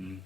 Mm.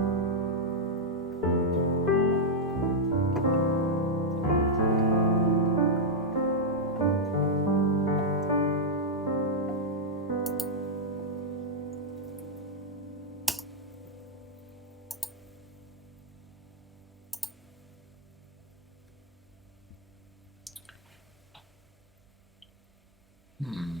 Hmm.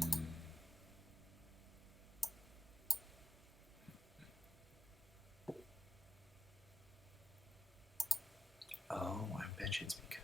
Oh, I bet you it's because.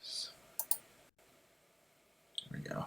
So, there we go.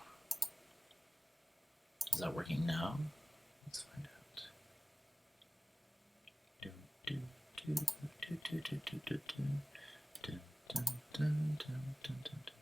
Is that working now? Let's find out. Do, do, do, do, do, do, do, do, do. Dun, dun, dun, dun, dun, dun, dun.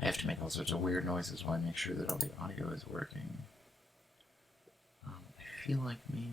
I have to make all sorts of weird noises while I make sure that all the audio is working. I feel like maybe...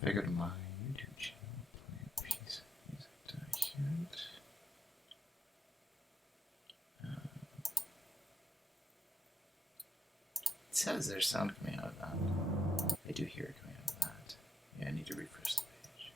If I go to my YouTube channel, play a piece of music, did I hear it? It says there's sound coming out of that. I do hear it coming out of that. Yeah, I need to refresh the page.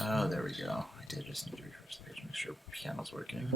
Oh, there we go. I did just need to refresh the page, make sure the piano's working.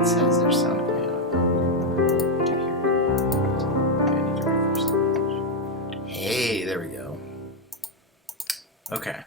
It says there's sound coming out of that. I do hear it. Yeah, I need to refresh the page. Hey, there we go. Okay.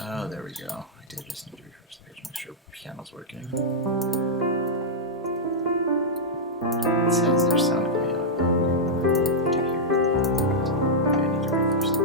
Oh, there we go. I did just need to refresh the page, make sure the piano's working. It says there's sound coming out of that. I do hear it. I need to refresh the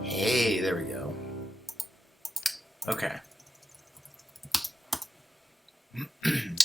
page. Hey, there we go. Okay.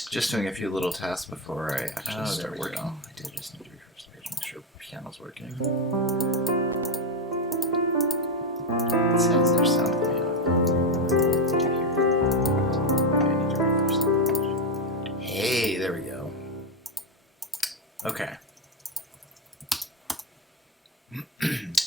Just doing a few little tests before I actually start working. I did just need to refresh the page, make sure the piano's working. It says there's sound coming out of that. I do hear it. I need to refresh the page. Hey, there we go. Okay.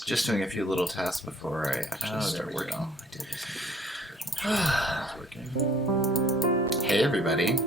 Just doing a few little tests before I actually start working. I did just need to refresh the page, make sure the piano's working. Hey, everybody.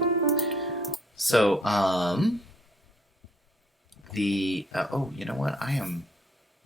So, oh, you know what?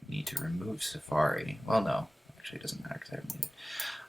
Need to remove Safari. Well, no. Actually, it doesn't matter because I haven't needed it.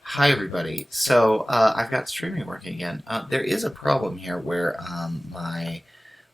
Hi, everybody. So, I've got streaming working again. There is a problem here where my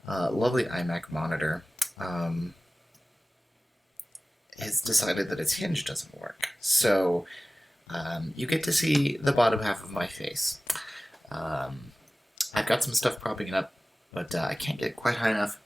lovely iMac monitor has decided that its hinge doesn't work. So, you get to see the bottom half of my face. I've got some stuff propping it up, but I can't get quite high enough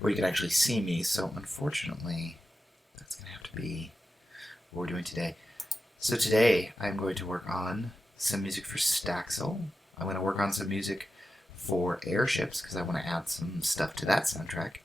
where you can actually see me, so unfortunately, that's going to have to be what we're doing today. So today, I'm going to work on some music for Staxel. I'm going to work on some music for Airships, because I want to add some stuff to that soundtrack.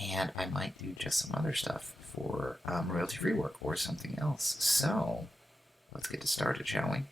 And I might do just some other stuff for royalty-free work or something else. So, let's get started, shall we?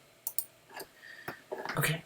Okay.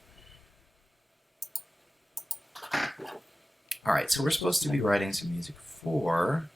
Alright, so we're supposed to be writing some music for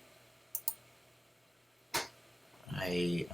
a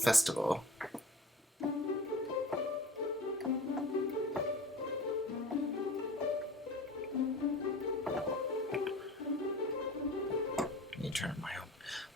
festival. Let me turn up my own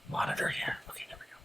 monitor here. Okay, there we go.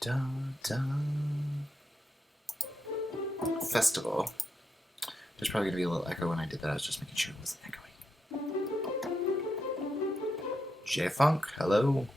Da, Festival. There's probably going to be a little echo when I did that. I was just making sure it wasn't echoing. J-Funk, hello.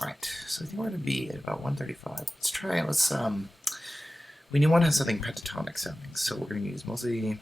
Alright, so I think we're going to be at about 135. Let's try, we want to have something pentatonic sounding, so we're going to use mostly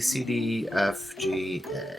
C, D, F, G, A.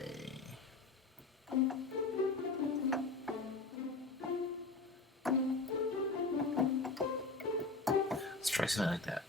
Let's try something like that.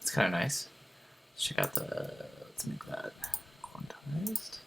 It's kind of nice. Let's check out let's make that quantized.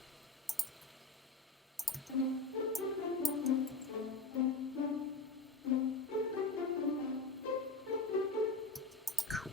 Cool.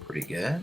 Pretty good.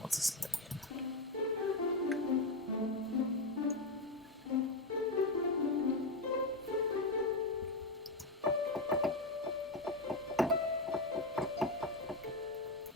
What's this again?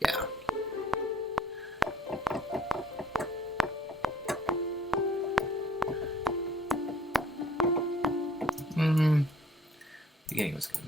Yeah. Beginning was good.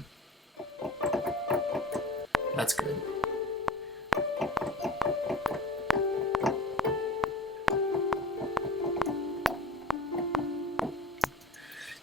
That's good.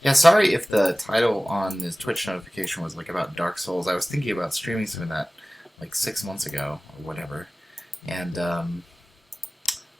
Yeah, sorry if the title on this Twitch notification was like about Dark Souls. I was thinking about streaming some of that like 6 months ago or whatever, and I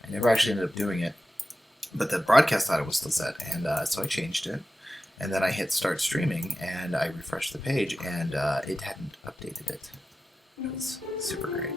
never actually ended up doing it. But the broadcast title was still set, and so I changed it, and then I hit start streaming, and I refreshed the page, and it hadn't updated it. It was super great.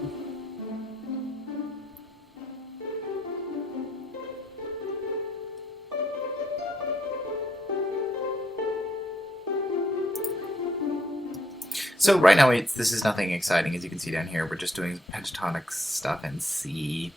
So right now, this is nothing exciting, as you can see down here. We're just doing pentatonic stuff in C,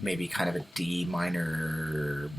maybe kind of a D minor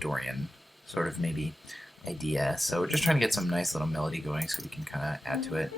Dorian sort of maybe idea. So we're just trying to get some nice little melody going so we can kind of add to it.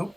Oh,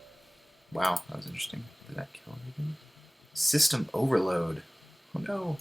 wow, that was interesting. Did that kill everything? System overload. Oh no.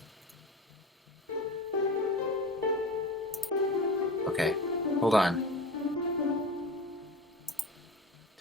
Okay, hold on.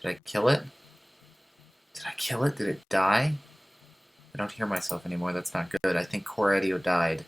Did I kill it? Did I kill it? Did it die? I don't hear myself anymore. That's not good. I think Core Audio died.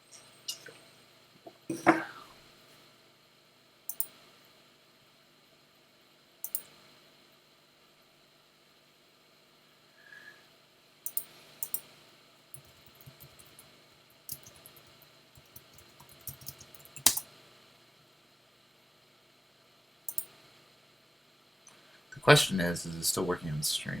The question is it still working on the stream?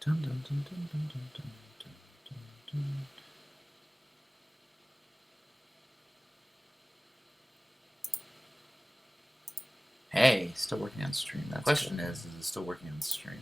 Dun, dun, dun, dun, dun, dun, dun, dun, dun. Hey, still working on stream. The question is it still working on stream?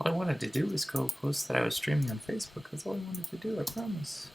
All I wanted to do was go post that I was streaming on Facebook. That's all I wanted to do, I promise.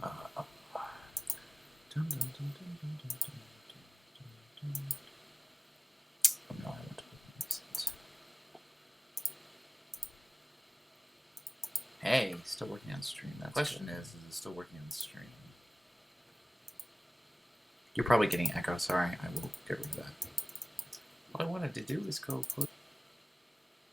Oh no, I want to open these. Hey, still working on stream. That's Question good. is it still working on stream? You're probably getting echo. Sorry, I will get rid of that. All I wanted to do is go close.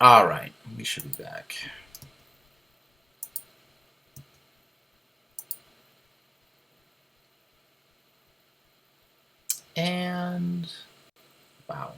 All right, we should be back. And wow.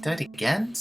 Did it again?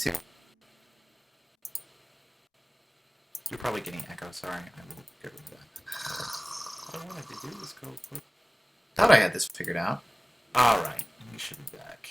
You're probably getting echo. Sorry, I will get rid of that. All I wanted to do was go close. Thought I had this figured out. All right, we should be back.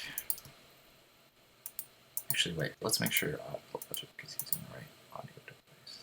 Actually, wait. Let's make sure Logic is using the right audio device.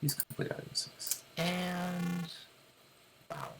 Use complete audio source. And wow.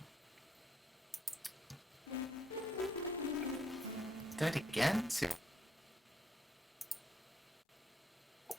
Did it again?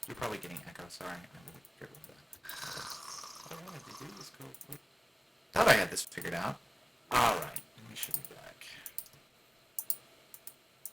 You're probably getting echo. Sorry, I will get rid of that. All I wanted to do was go close. Thought I had this figured out. All right, we should be back.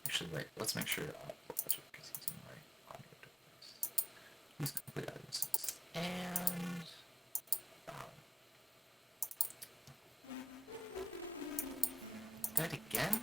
Actually, wait. Let's make sure Logic is using the right audio device. Use complete audio source. And wow. Did it again?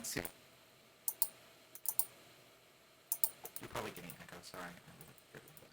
You're probably getting echo. Sorry, I will get rid of that.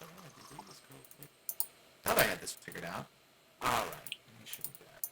All I wanted to do was go close. Thought I had this figured out. All right, we should be back.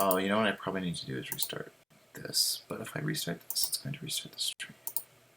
Oh, you know what I probably need to do is restart this. But if I restart this, it's going to restart the stream.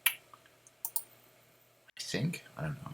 I think. I don't know.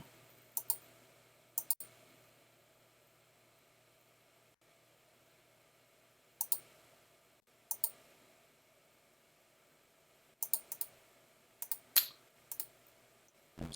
It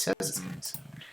says it's going to sound.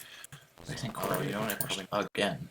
I think. Oh, you know what I probably again.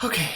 Okay.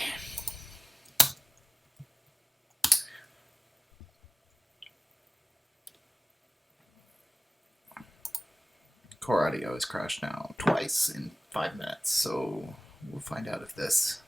Core audio has crashed now twice in 5 minutes, so we'll find out if this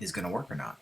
is going to work or not.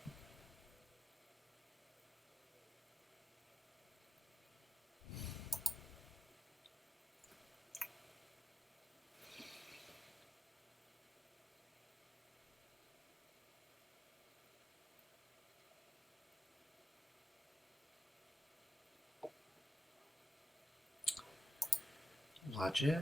Logic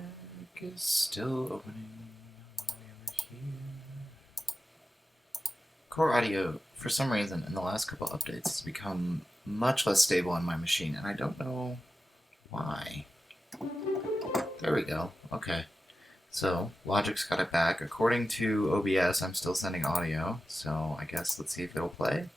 is still opening. Core audio, for some reason, in the last couple updates, has become much less stable on my machine, and I don't know why. There we go. Okay. So, Logic's got it back. According to OBS, I'm still sending audio, so I guess let's see if it'll play.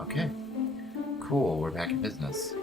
Okay. Cool, we're back in business.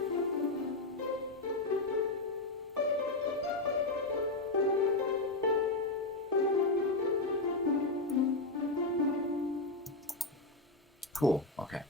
Cool. Okay.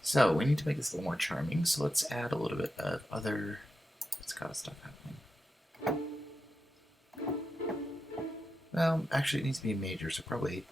So we need to make this a little more charming. So let's add a little bit of other Piscata stuff happening. Well, actually, it needs to be major, so probably.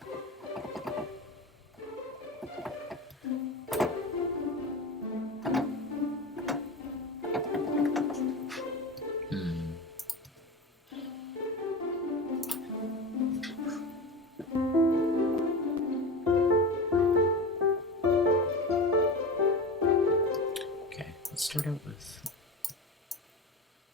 Let's start out with.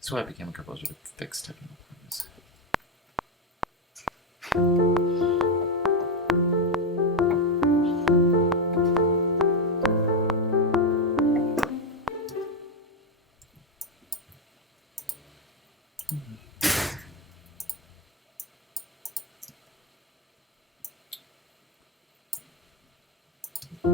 That's why I became a composer to fix technical problems.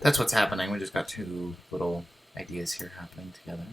That's what's happening. We just got two little ideas here happening together.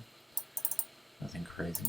Nothing crazy.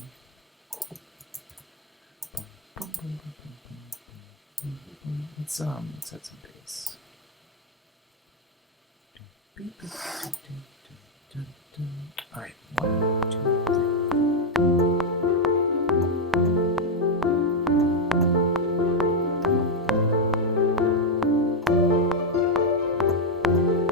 Let's add some bass. All right, 1, 2, 3.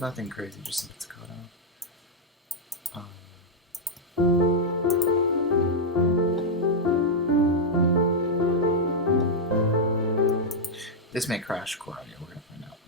Nothing crazy, just some pizzicato. This may crash core audio, we're gonna find out.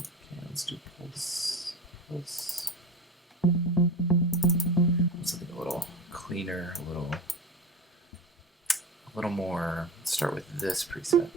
Okay, let's do pulse. Pulse. Something a little cleaner, a little more. Let's start with this preset.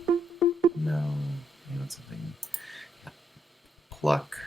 No, you want something. Yeah. Pluck.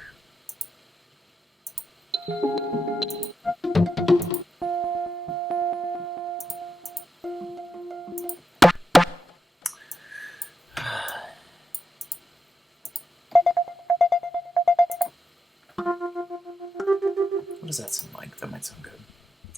What does that sound like? That might sound good.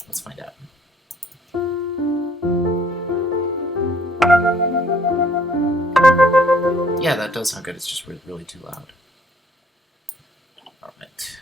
Let's find out. Yeah, that does sound good. It's just really too loud. All right.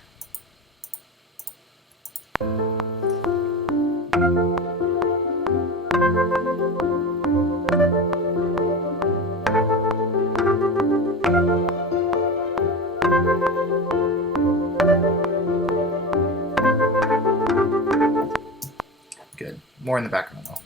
Good. More in the background though.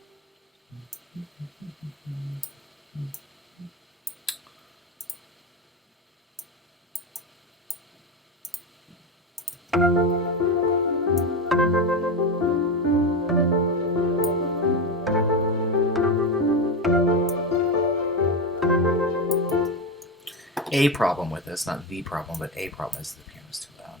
A problem with this, not the problem, but a problem is the piano's too loud.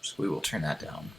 So we will turn that down.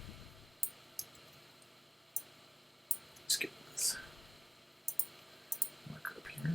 Skip this. Marker up here.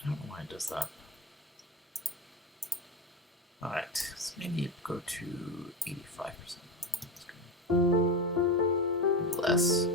I don't know why it does that. Alright, so maybe go to 85%. Less.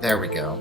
There we go.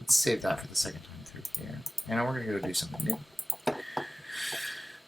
Let's save that for the second time through. And we're gonna go do something new.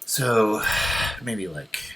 So, maybe like...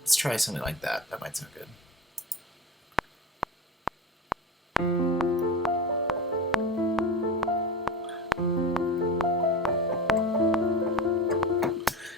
Let's try something like that. That might sound good.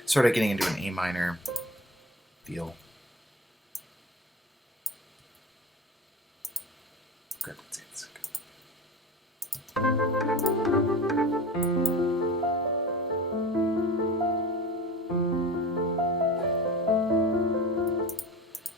Sort of getting into an A minor feel. Okay, let's see.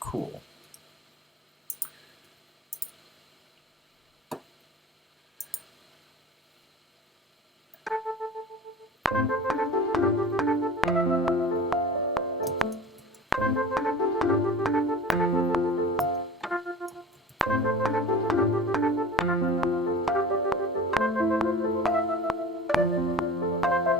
Cool.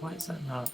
Why is that not?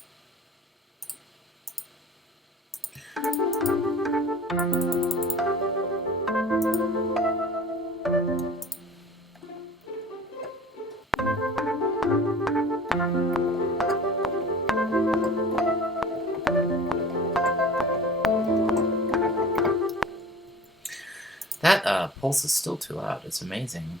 That pulse is still too loud. It's amazing.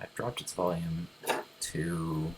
I've dropped its volume to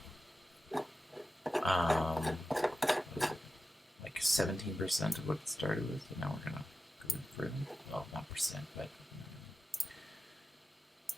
like 17% of what it started with, and now we're gonna go further. Well, not percent, but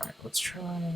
all right. Let's try.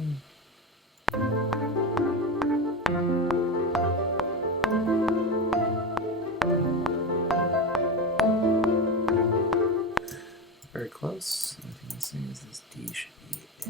Very close. The only thing missing is this D should be A.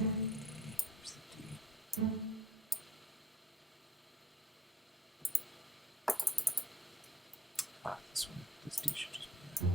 Where's the D? Ah, this one. This D should just be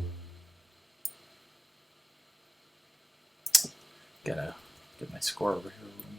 A. Gotta get my score over here a little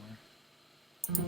more.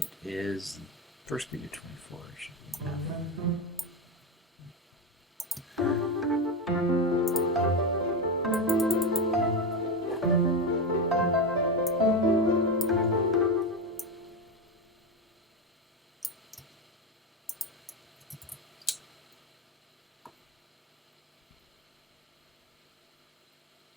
It is first beat of 24. It should be enough.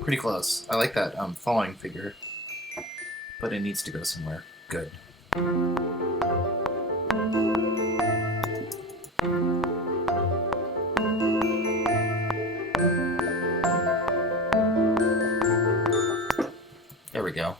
Pretty close. I like that falling figure, but it needs to go somewhere good. There we go.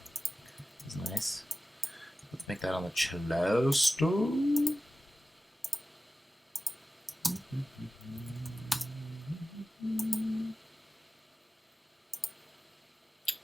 That's nice. Let's make that on the cello.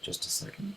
Just a second.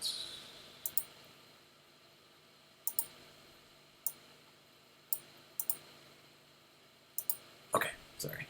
Okay, sorry.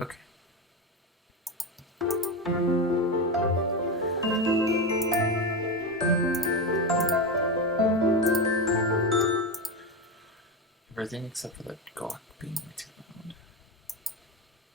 Okay. everything except for the gawk being too loud.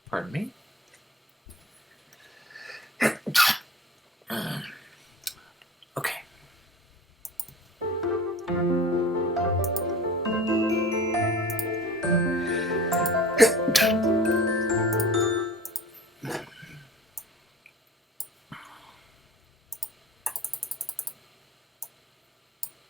Pardon me? Okay.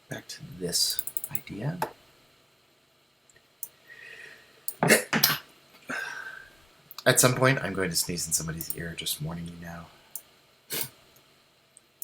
Back to this idea. At some point, I'm going to sneeze in somebody's ear, just warning you now.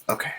Okay.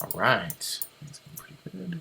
All right. That's been pretty good.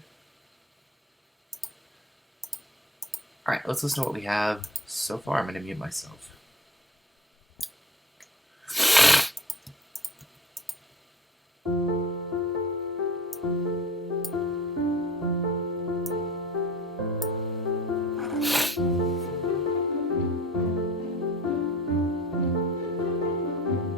All right, let's listen to what we have so far. I'm going to mute myself.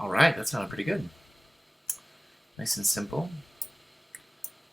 All right, that sounded pretty good. Nice and simple.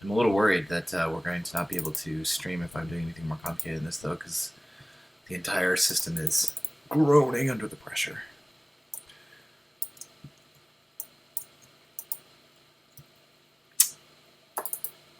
I'm a little worried that we're going to not be able to stream if I'm doing anything more complicated than this, though, because the entire system is groaning under the pressure.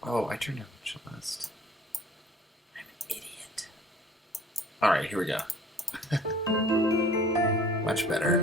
Oh, I turned down the chill list. I'm an idiot. All right, here we go. Much better.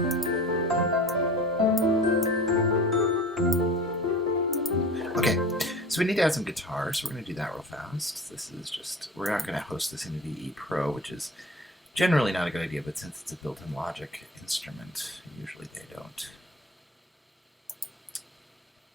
Okay, so we need to add some guitar, so we're going to do that real fast. This is just, we're not going to host this into VE Pro, which is generally not a good idea, but since it's a built-in Logic instrument, usually they don't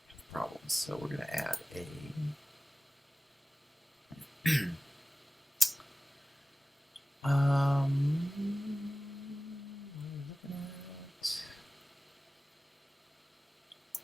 have problems. So we're going to add a what are we looking at?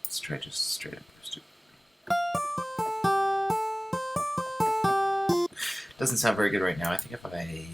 Let's try just straight up acoustic. Doesn't sound very good right now. I think if I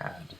add,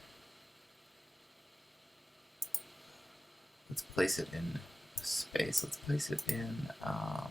let's place it in space. Let's place it in, I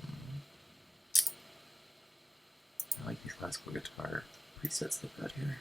like these classical guitar presets they've got here.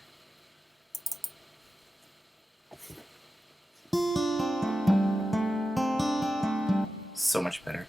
So much better.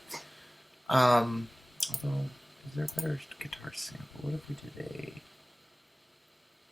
Although, is there a better guitar sample? What if we did a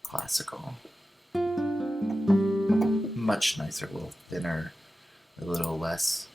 classical? Much nicer, a little thinner, a little less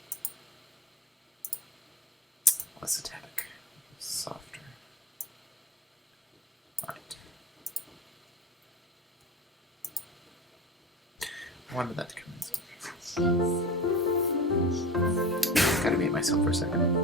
attack, softer. Alright. I wanted that to come in. Gotta mute myself for a second.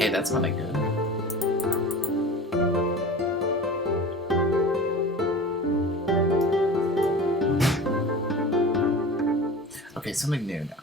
Hey, that's not good. Okay, something new now.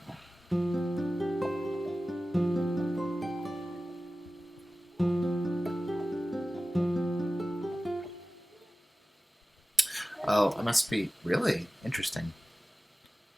Oh, I must be really interesting.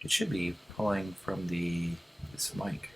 It should be pulling from this mic.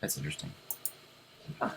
That's interesting. Oh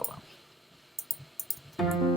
well.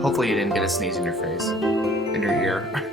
Hopefully you didn't get a sneeze in your face, in your ear.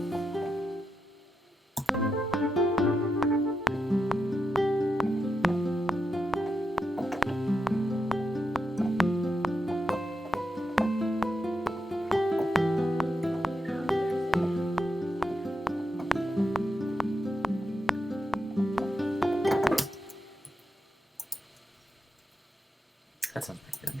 That sounds pretty good.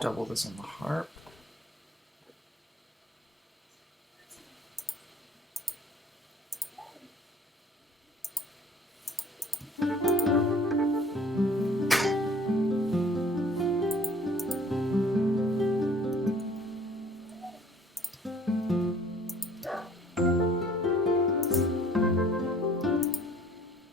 Double this on the harp.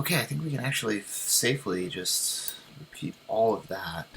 Okay, I think we can actually safely just repeat all of that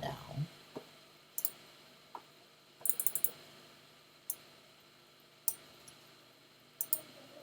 now.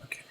Okay.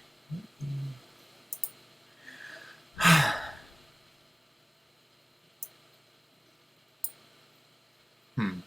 Hmm.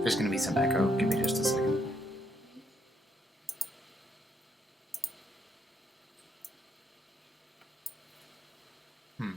There's gonna be some echo. Give me just a second. Hmm.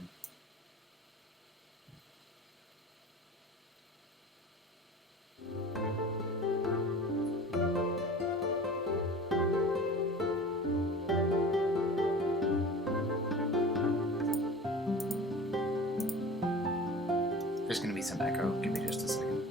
There's gonna be some echo. Give me just a second.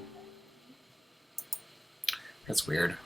That's weird.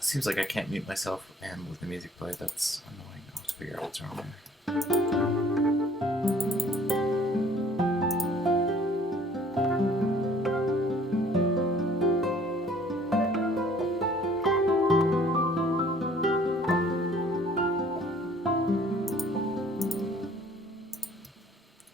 Seems like I can't mute myself and let the music play. That's annoying. I'll have to figure out what's wrong there.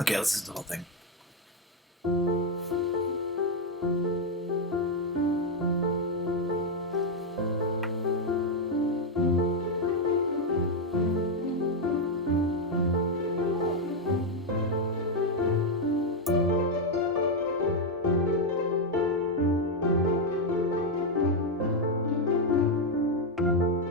Okay, let's listen to the whole thing.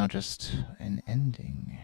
now just an ending.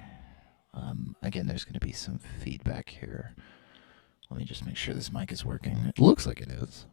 Again, there's going to be some feedback here. Let me just make sure this mic is working. It looks like it is.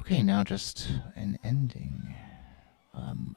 Okay, now just an ending.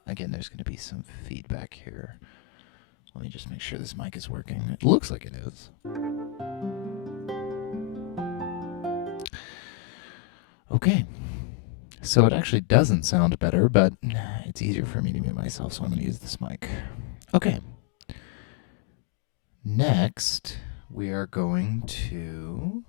Again, there's going to be some feedback here. Let me just make sure this mic is working. It looks like it is. Okay. So it actually doesn't sound better, but it's easier for me to mute myself, so I'm going to use this mic. Okay. Next, we are going to...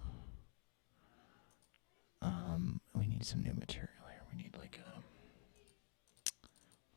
we need some new material here. We need like a...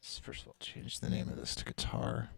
Let's first of all change the name of this to guitar.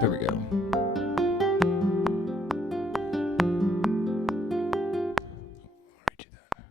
There we go. Redo that.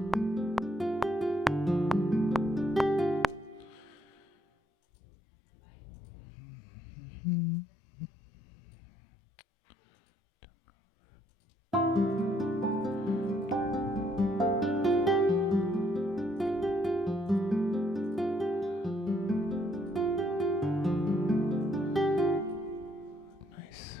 Nice.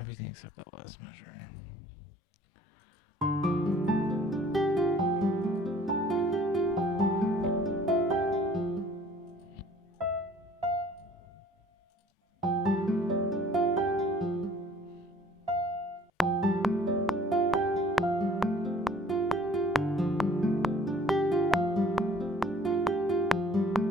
Everything except that last measure.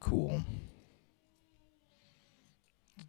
Cool.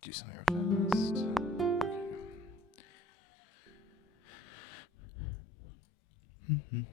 Do something real fast. Okay.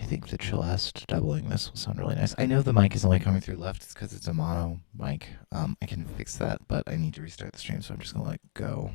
I think the Celeste doubling this will sound really nice. I know the mic is only coming through left. It's because it's a mono mic. I can fix that, but I need to restart the stream, so I'm just going to let it go.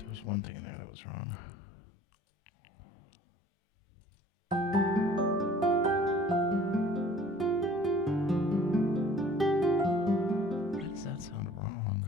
There was one thing in there that was wrong. Why does that sound wrong?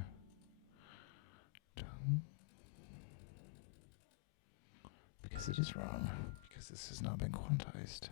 Because it is wrong. Because this has not been quantized.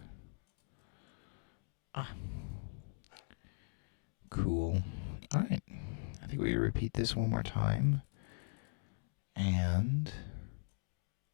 Ah. Cool. Alright. I think we repeat this one more time. And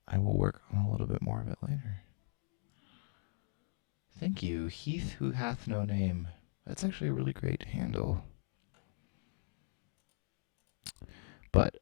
I will work on a little bit more of it later. Thank you, Heath Who Hath No Name. That's actually a really great handle. But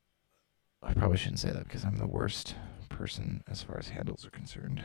I probably shouldn't say that because I'm the worst person as far as handles are concerned.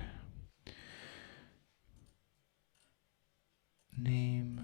Name,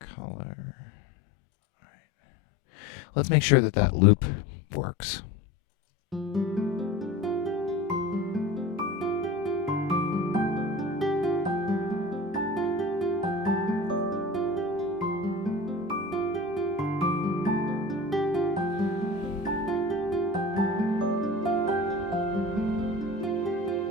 color. All right. Let's make sure that that loop works.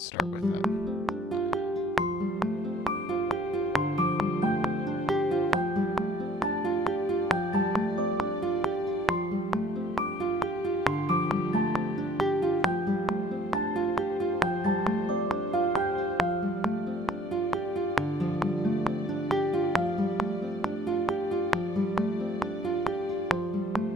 start with that.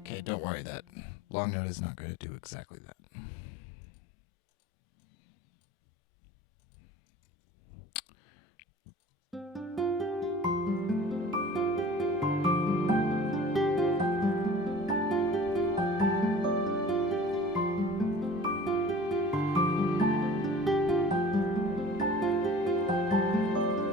Okay, don't worry, that long note is not going to do exactly that.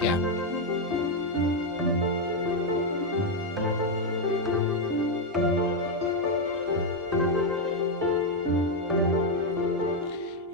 Yeah.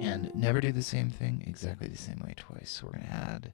And never do the same thing exactly the same way twice. So we're going to add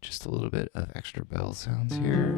just a little bit of extra bell sounds here.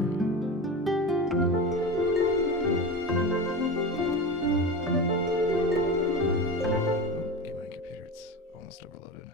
Get my computer, it's almost overloaded.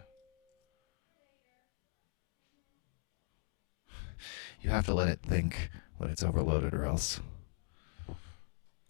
You have to let it think when it's overloaded, or else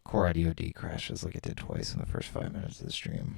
Core Audio D crashes like it did twice in the first 5 minutes of the stream.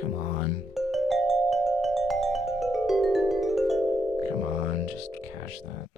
Come on. Come on, just cache that.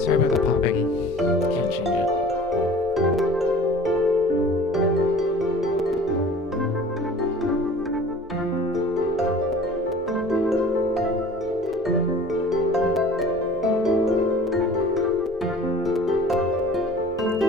Sorry about the popping. Can't change it.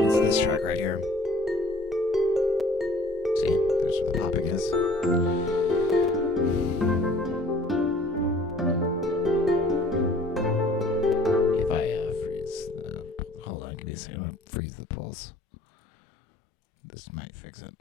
It's this track right here. See, there's where the popping is. If I freeze the... Hold on, give me a second. I'm going to freeze the pulse. This might fix it.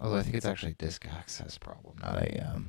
Although I think it's actually a disk access problem, not a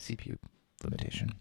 CPU limitation.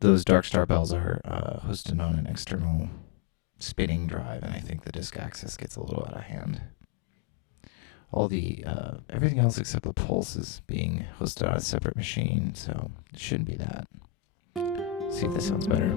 Those Darkstar bells are hosted on an external spinning drive, and I think the disk access gets a little out of hand. All the everything else except the pulse is being hosted on a separate machine, so it shouldn't be that. Let's see if this sounds better.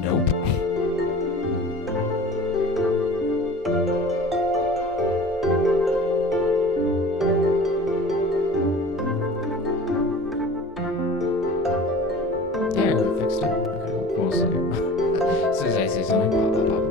Nope. There, we fixed it. Okay, we'll see. As soon as I say something, pop, pop, pop.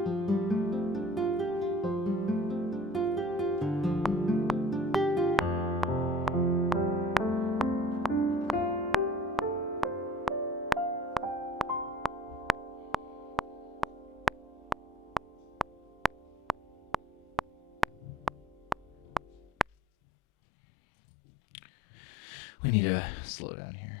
We need to slow down here.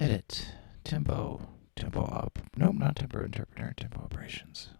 Edit. Tempo. Tempo up. Nope, not tempo interpreter. Tempo operations.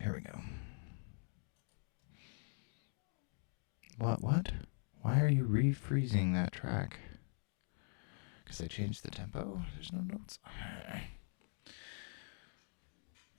Here we go. What? Why are you refreezing that track? Because I changed the tempo? There's no notes.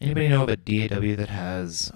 Anybody know of a DAW that has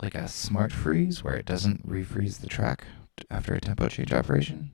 like a smart freeze where it doesn't refreeze the track after a tempo change operation?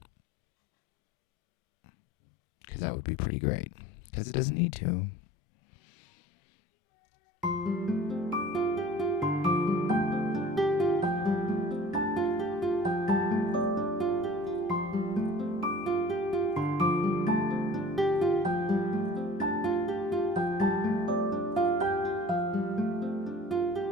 Because that would be pretty great. Because it doesn't need to.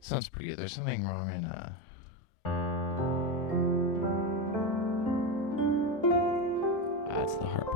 Sounds pretty good. There's something wrong in it's the harp.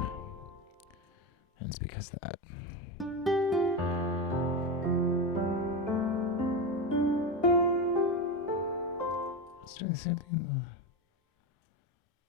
And it's because of that. It's doing the same thing.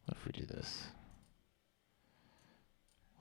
What if we do this?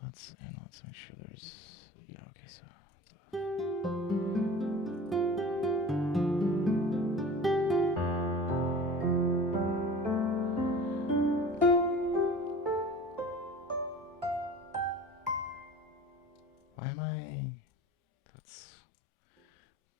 Let's make sure there's okay, so why am I? That's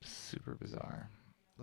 super bizarre.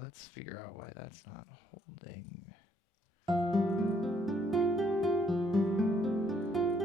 Let's figure out why that's not holding.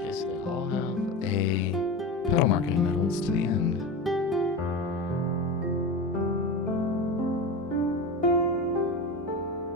Yes, they all have a pedal marking that holds to the end.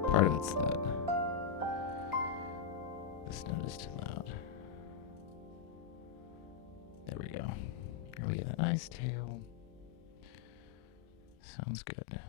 Part of it's that this note is too loud. There we go. Here we get a nice tail. Sounds good.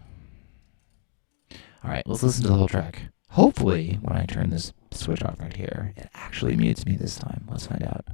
Alright, let's listen to the whole track. Hopefully, when I turn this switch off right here, it actually mutes me this time. Let's find out.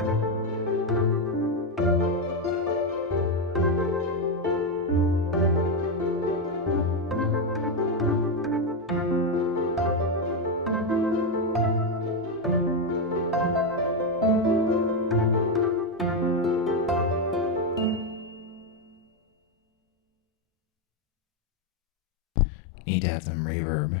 Need to have them reverb.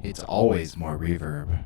It's always more reverb.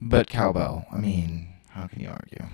But cowbell, I mean, how can you argue?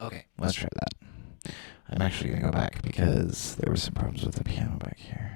Okay, let's try that. I'm actually going to go back because there were some problems with the piano back here.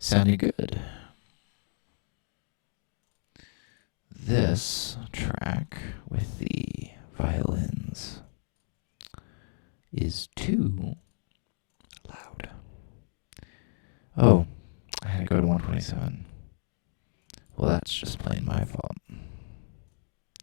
Sounded good. This track with the violins is too loud. Oh, I had to go to 127. Well, that's just plain my fault.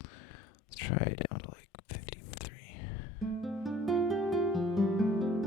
Let's try it down to like 53.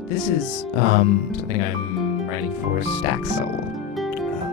This is Something I'm writing for Staxel,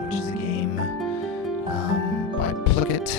which is a game by Plickit.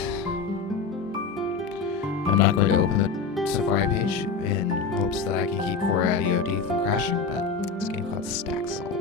I'm not going to open the Safari page in hopes that I can keep Core IDOD from crashing, but it's a game called Staxel.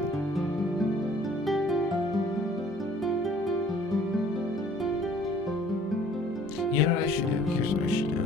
You know what I should do? Here's what I should do.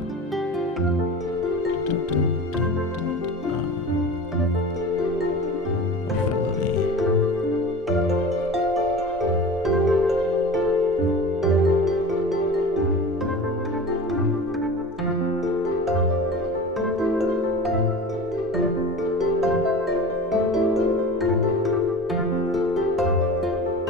What if it let me?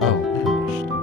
Oh, I know what I should do.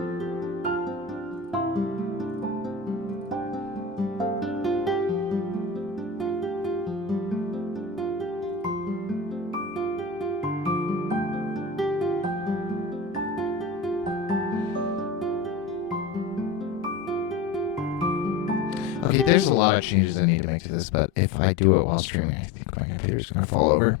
Okay, there's a lot of changes I need to make to this, but if I do it while streaming, I think my computer's gonna fall over.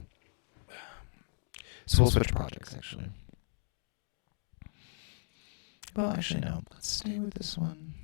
So we'll switch projects, actually. Well, actually, no. Let's stay with this one.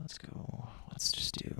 Let's go. Let's just do.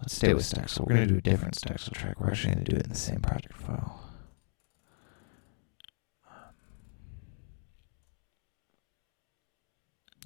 Let's stay with Staxel. We're gonna do a different Staxel track. We're actually gonna do it in the same project file.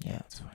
Yeah, that's fine.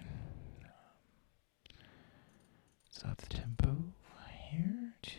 So up the tempo here to.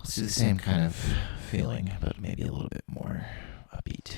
Let's do the same kind of feeling, but maybe a little bit more upbeat.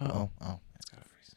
Uh-oh. Oh, it's gotta freeze.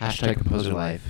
Hashtag composer life.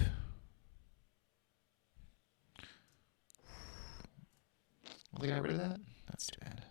Well, they got rid of that? That's too bad.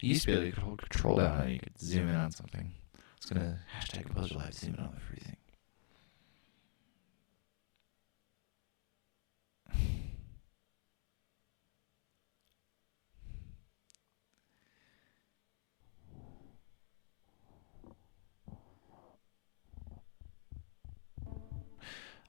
It used to be able you could hold control down and you could zoom in on something. It's gonna hashtag composer life, zoom in on the freezing.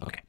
Okay.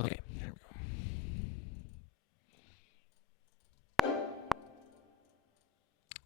Okay, here we go.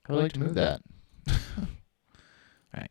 I would like to move that. Right.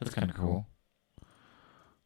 That's kind of cool.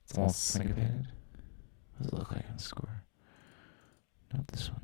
It's all syncopated. What does it look like on the score? Not this one.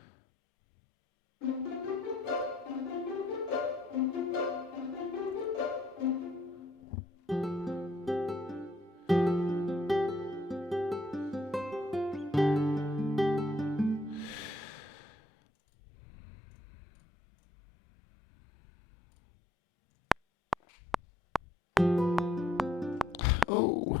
Oh,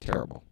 terrible.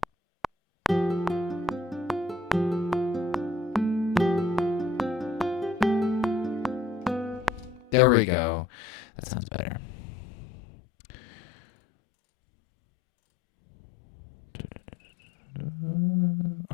There we go. That sounds better.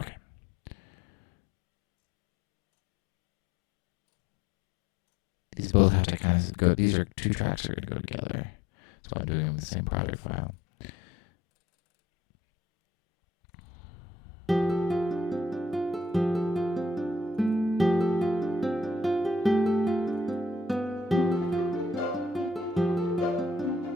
Okay. These both have to kind of go. These are two tracks that are going to go together. That's why I'm doing them in the same project file.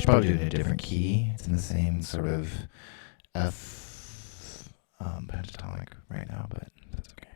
should probably do it in a different key. It's in the same sort of F pentatonic right now, but that's okay.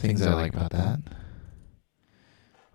Things I like about that.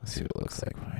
Let's see what it looks like when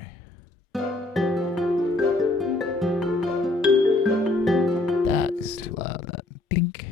That is too loud. That dink.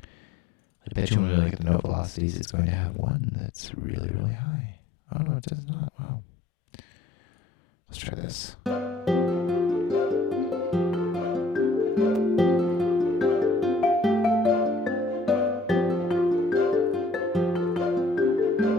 I bet you when we look at the note velocities, it's going to have one that's really, really high. Oh no, it does not. Wow. Let's try this.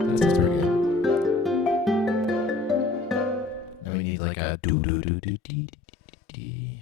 That sounds pretty good. Now we need like a do do do do dee dee dee.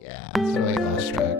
Yeah, sort of like last track.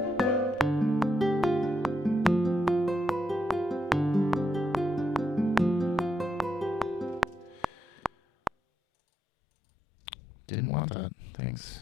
Didn't want that. Thanks.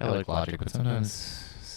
I like Logic, but sometimes I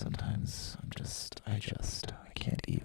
can't even.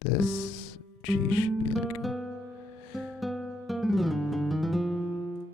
This G should be like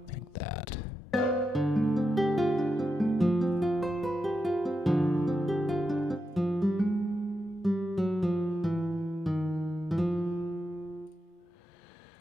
like that.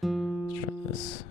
Let's try this.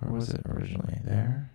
Where was it originally? There?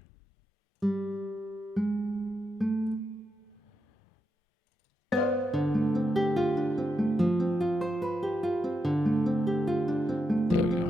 There we go.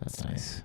That's nice.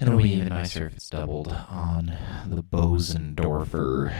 And it'll be even nicer if it's doubled on the Bosendorfer.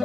I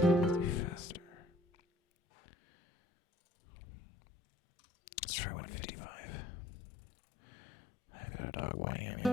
think it needs to be faster. Let's try 155. I've got a dog whining at me.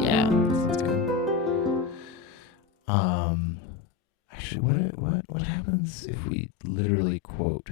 Yeah, that sounds good. Actually, what happens if we literally quote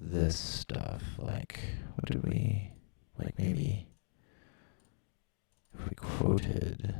this stuff? Like, what did we, like maybe if we quoted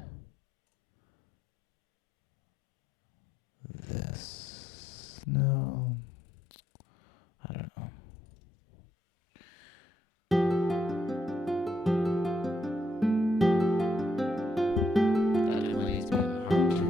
this? No, I don't know. That definitely needs to be in the heart too.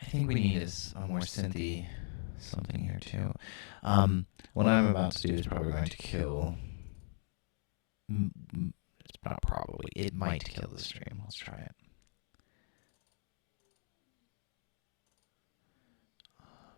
I think we need is a more synthy something here too. What I'm about to do is probably going to kill. It's not probably. It might kill the stream. Let's try it.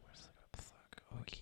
Where's the fuck? Okay.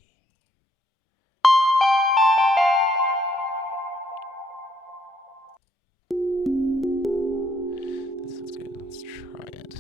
This is good. Let's try it.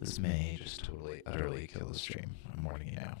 This may just totally, utterly kill the stream. I'm warning you now.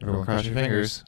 Everyone cross your fingers.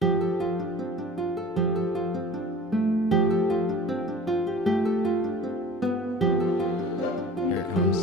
Here it comes.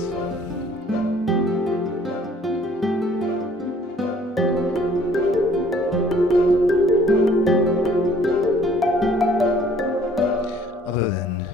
Other than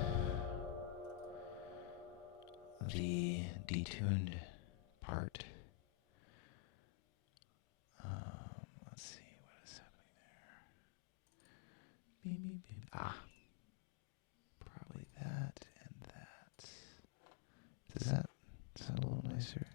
Ah. Probably that and that. Does that sound a little nicer?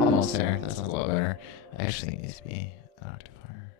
Almost there. That sounds a lot better. I actually think it needs to be an octave higher.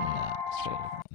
Yeah, let's try a different one.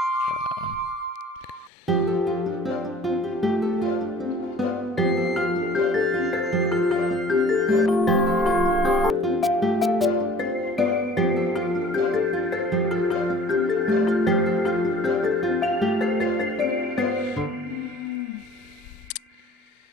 Let's try that one.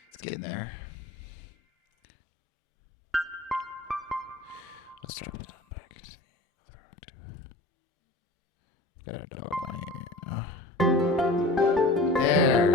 It's getting there. Let's drop it down back to the other octave. Got a dog on here now. There.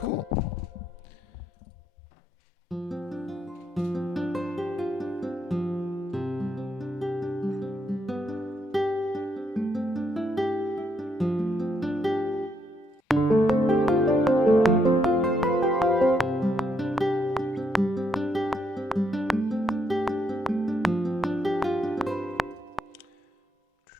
Cool.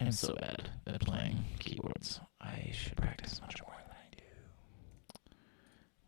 I'm so bad at playing keyboards. I should practice much more than I do.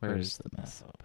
Where's the mess up?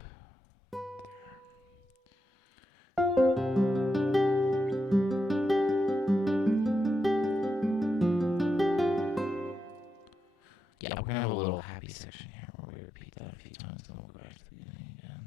Yeah, we're gonna have a little happy section here where we repeat that a few times, then we'll go back to the beginning again.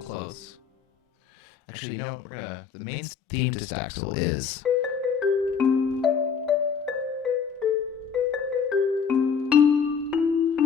Close. Actually, the main theme to Staxel is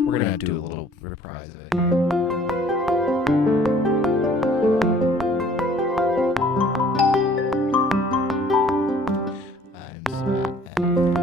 we're gonna do a little reprise of it here. I'm so bad at it.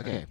Okay.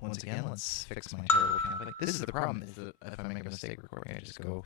Once again, let's fix my terrible piano playing. This is the problem, is that if I make a mistake recording, I just go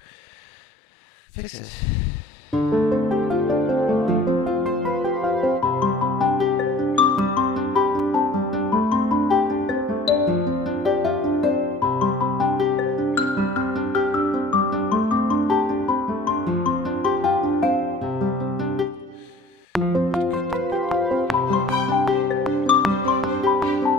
fix it.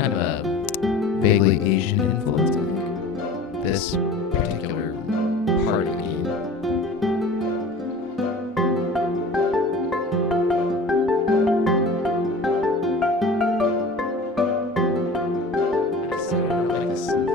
kind of a vaguely Asian influence, I think. This particular part of the game. I decided I like this synth.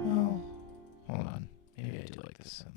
Well, hold on. Maybe I do like this synth.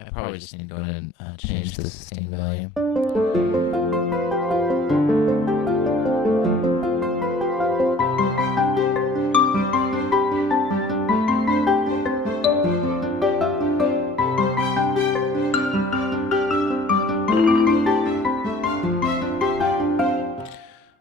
I probably just need to go in and change the sustain value. A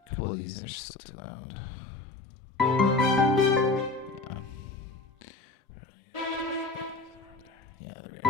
couple of these are still too loud. Yeah. Yeah, there we go.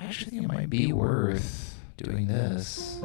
I actually think it might be worth doing this.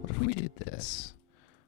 What if we did this?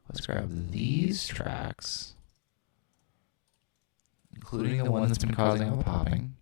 Let's grab these tracks, including the one that's been causing all the popping,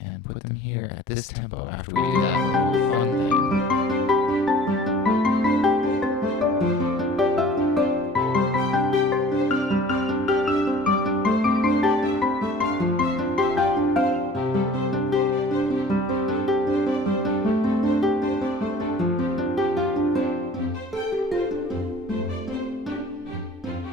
and put them here at this tempo after we do that little fun thing.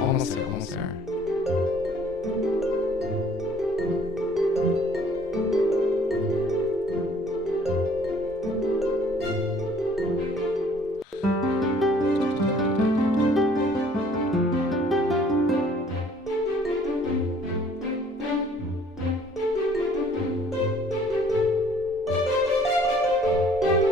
Almost there, almost there.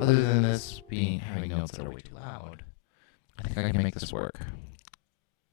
Other than this having notes that are way too loud, I think I can make this work.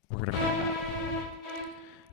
We're gonna try that.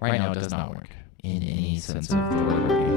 Right now, it does not work in any sense of the word working.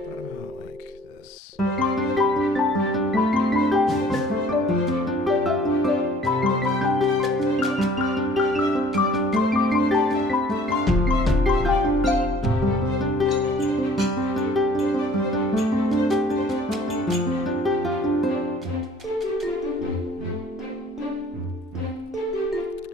What about like this?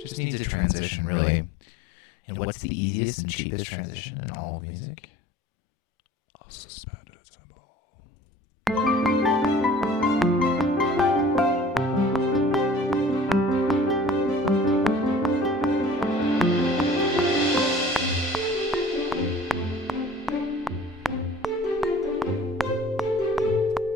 Just needs a transition, really. And what's the easiest and cheapest transition in all of music? A suspended cymbal.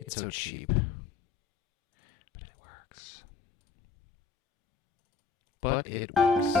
It's so cheap, but it works. But it works.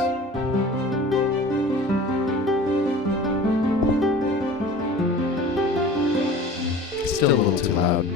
Still a little too loud.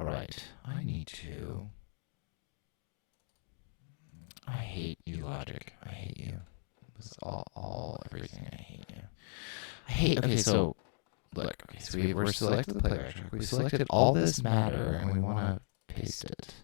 Alright, I need to... I hate you, Logic. I hate you. This is everything. I hate you. Okay, so, look, okay, so we're selected the player track. We selected all this matter, and we want to paste it.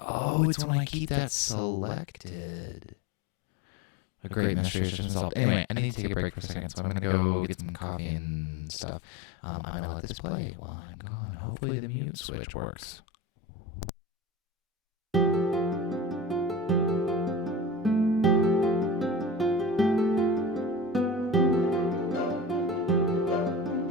Oh, it's when I keep that selected. A great administration solved. Anyway, I need to take a break for a second, so I'm going to go get some coffee and stuff. I'm going to let this play while I'm gone. Hopefully the mute switch works.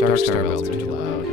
Dark Star bells are too loud.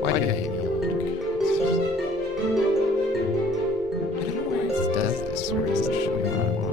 Why do you hate me, Logic? I don't know why it does this, where it doesn't show me what I want.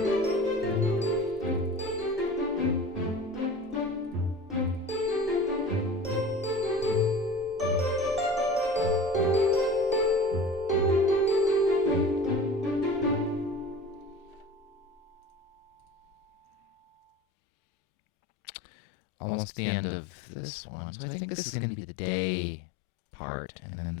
almost the end of this one. So I think this is going to be the day part, and then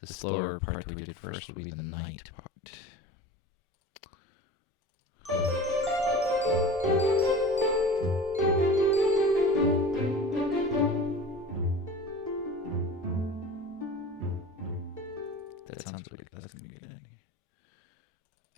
the slower part that we did first will be the night part. That sounds really good. That's going to be good.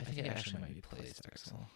I think it actually might be PlayStaxel.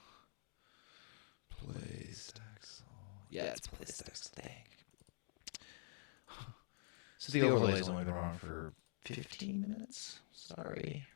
Yeah, it's PlayStaxel. Dang. So the overlay's only been on for 15 minutes. Sorry.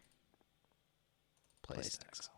PlayStaxel.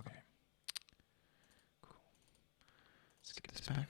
Okay. Cool. Let's get this back up.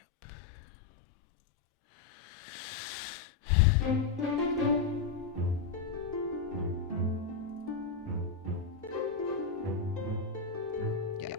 Yeah.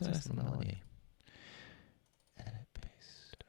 It's a nice little melody. Edit, paste.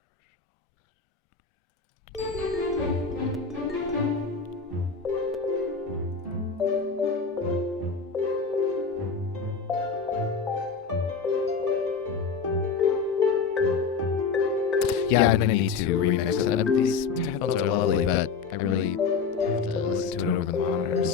Yeah, I'm gonna need to remix it. These headphones are lovely, but I really have to listen to it over the monitors.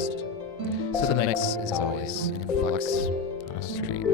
So the mix is always in flux on a stream.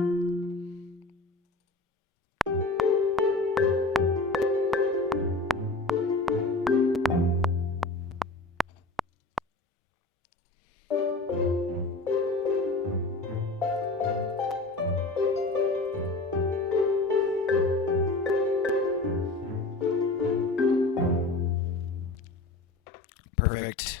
Perfect.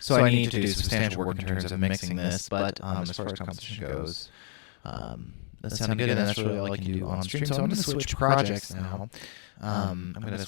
So I need to do substantial work in terms of mixing this, but as far as composition goes, that sounded good, and that's really all I can do on stream. So I'm going to switch projects now. I'm going to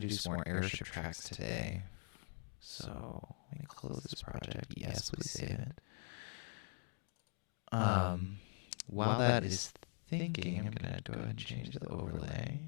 do some more Airship tracks today. So let me close this project. Yes, please save it. While that is thinking, I'm going to go ahead and change the overlay.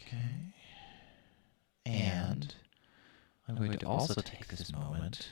Okay. And I'm going to also take this moment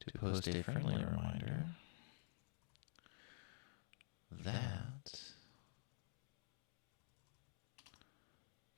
to post a friendly reminder that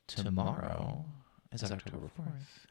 tomorrow is October 4th,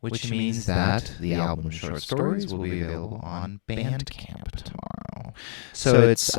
which means that the album Short Stories will be available on Bandcamp tomorrow. So it's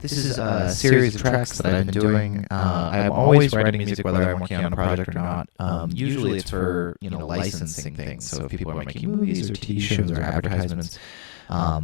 this is a series of tracks that I've been doing. I'm always writing music, whether I'm working on a project or not. Usually it's for licensing things. So if people are making movies or TV shows or advertisements,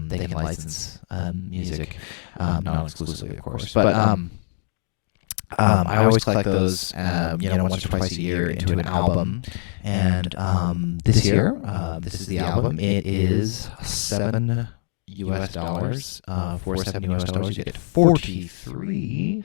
they can license music, not exclusively, of course. But I always collect those, once or twice a year into an album. And this year, this is the album. It is $7 US, for $7 US, you get 43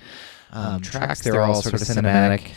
tracks. They're all sort of cinematic.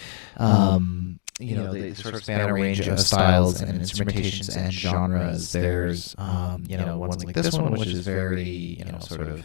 They sort of span a range of styles and instrumentations and genres. There's, ones like this one, which is very, sort of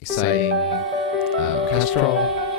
exciting, orchestral.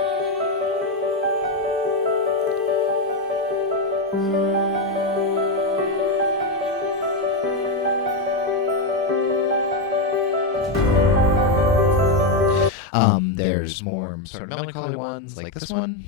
There's more sort of melancholy ones like this one.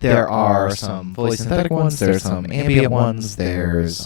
There are some fully synthetic ones. There's some ambient ones. There's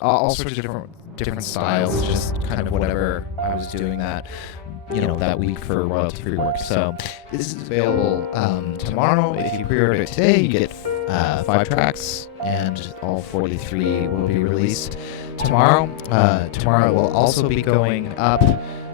all sorts of different styles. Just kind of whatever I was doing that that week for royalty-free work. So this is available tomorrow. If you pre-order it today, you get 5 tracks, and all 43 will be released tomorrow. Tomorrow it will also be going up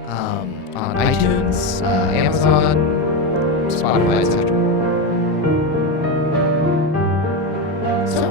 on iTunes, Amazon, Spotify, etc. So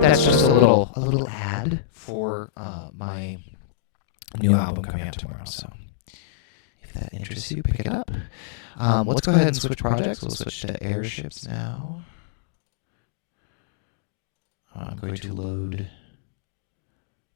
that's just a little ad for my new album coming out tomorrow. So if that interests you, pick it up. Let's go ahead and switch projects. We'll switch to Airships now. I'm going to load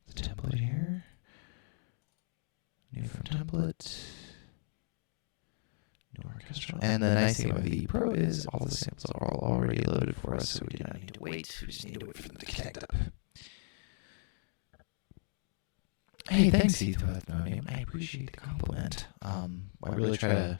the template here. New from template. New orchestral. And the nice thing about VE Pro is all the samples are already loaded for us, so we do not need to wait. We just need to wait for them to connect up. Hey, thanks, Heath, for that name. I appreciate the compliment. I really try to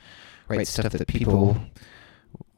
write stuff that people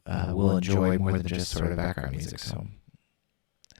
will enjoy more than just sort of background music. So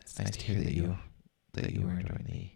it's nice to hear that you were enjoying the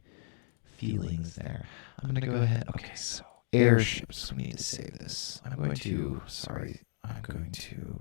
feelings there. I'm gonna go ahead. Okay, so Airships. We need to save this. I'm going to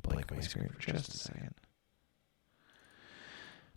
blank my screen for just a second.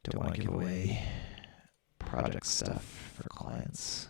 Don't want to give away project stuff for clients.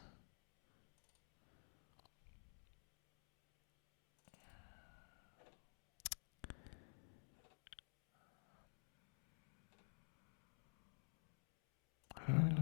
I don't have a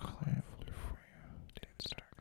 client folder for you, David Stark.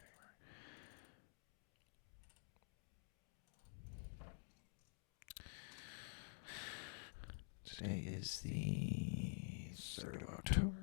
Today is the 3rd of October.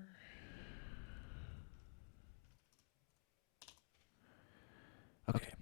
Okay.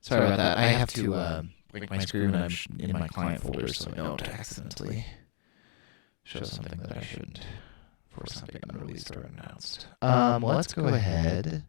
Sorry about that. I have to blink my screen when I'm in my client folder so I don't accidentally show something that I shouldn't for something unreleased or announced. Let's go ahead and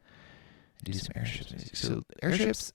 do some Airships music. So Airships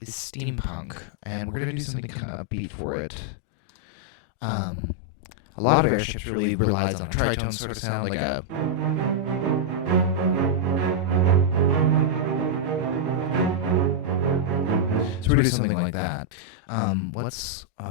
is steampunk, and we're gonna do something kind of upbeat for it. A lot of Airships really relies on a tritone sort of sound, like a so we're gonna do something like that.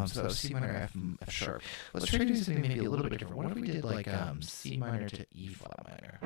So C minor, F sharp. Let's try to do something maybe a little bit different. What if we did like C minor to E flat minor?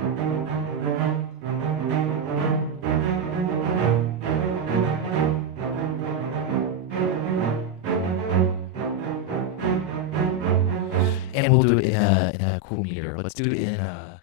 And we'll do it in a cool meter. Let's do it in a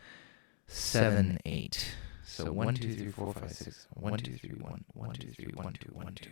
7/8. So 1 2 3 4 5 6 1 2 3 1 1 2 3 1 2 1 2.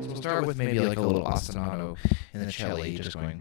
So we'll start with maybe like a little ostinato in the cello, just going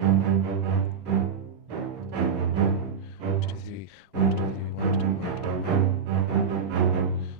1 2 3 1 2 3 1 2 1 2.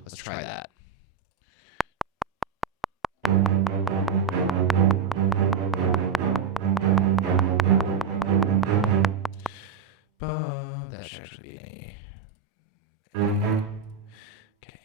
Let's try that. That should actually be an A. Okay.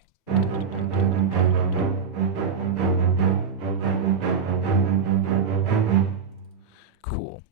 Cool.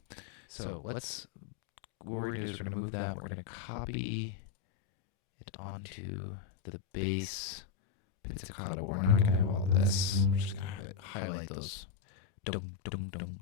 So what we're going to do is we're going to move that. We're going to copy it onto the bass pizzicato. We're not going to have all this. We're just going to highlight those. Dum, dum, dum.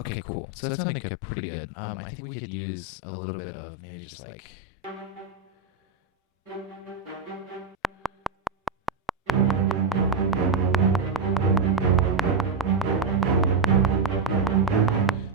Okay, cool. So that's sounding like pretty good. I think we could use a little bit of maybe just like.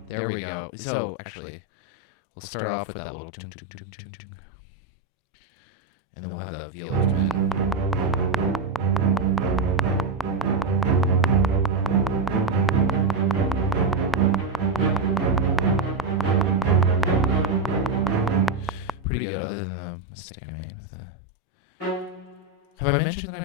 There we go. So actually, we'll start off with that little tung, tung, tung, tung, tung. And then we'll have the viola come in.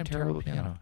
I'm terrible at piano.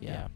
Yeah.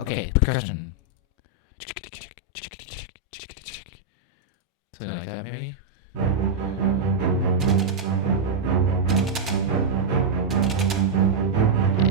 Okay, percussion. Something like that, maybe?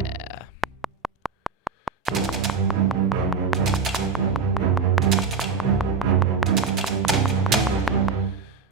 Yeah.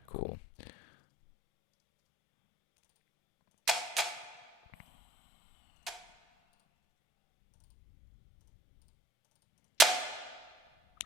Cool.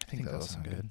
I think that'll sound good.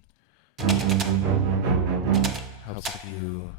Helps if you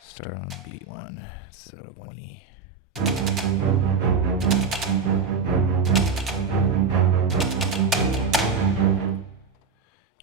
start on beat 1 instead of 1E.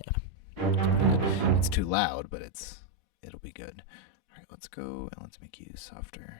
Yeah, it's too loud, but it'll be good. All right, let's go and let's make you softer.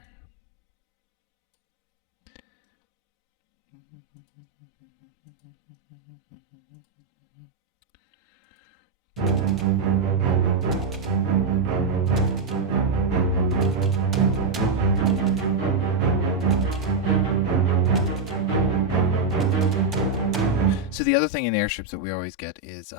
So the other thing in airships that we always get is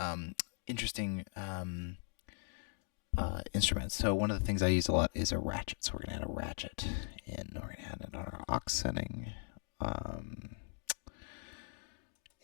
interesting instruments. So one of the things I use a lot is a ratchet. So we're going to add a ratchet in. We're going to add it on our aux setting.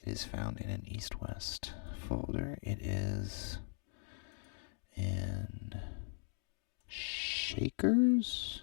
It is found in an east-west folder. It is in Shakers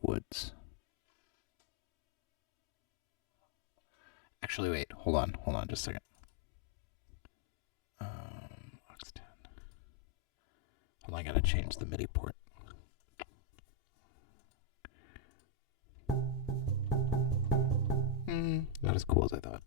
Woods. Actually, wait. Hold on just a second. Aux 10. Hold on, I gotta change the MIDI port. Not as cool as I thought.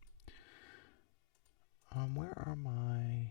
Where are my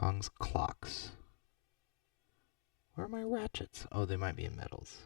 gongs clocks? Where are my ratchets? Oh, they might be in metals.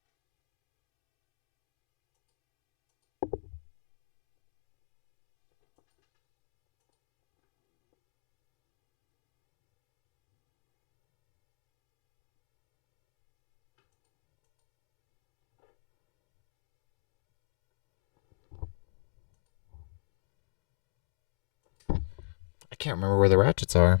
I can't remember where the ratchets are.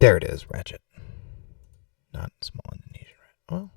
There it is, ratchet. Not small Indonesian ratchet. Well,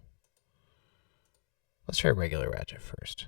let's try regular ratchet first.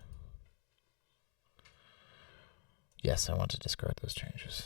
Yes, I want to discard those changes.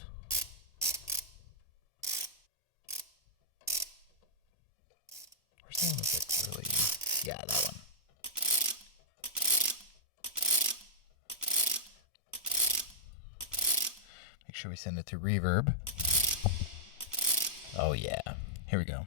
Where's the one that's like really... Yeah, that one. Make sure we send it through reverb. Oh yeah. Here we go.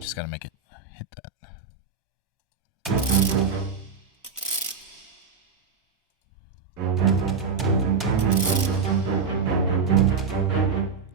Just gotta make it hit that.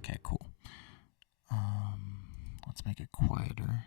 Okay, cool. Let's make it quieter.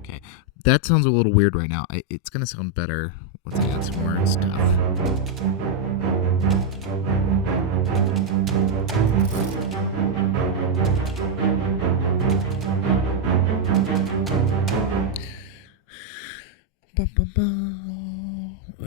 Okay, that sounds a little weird right now. It's gonna sound better once I add some more stuff.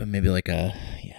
Maybe like a, yeah.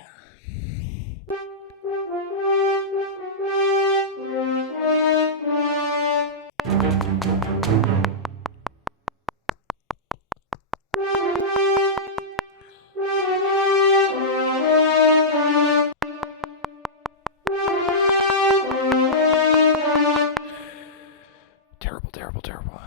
Terrible.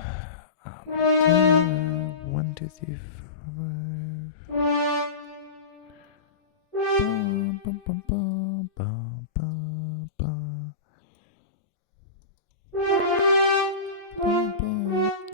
1, 2, 3, 4.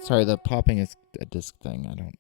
Sorry, the popping is a disc thing. I don't.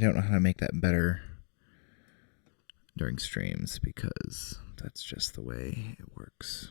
don't know how to make that better during streams because that's just the way it works.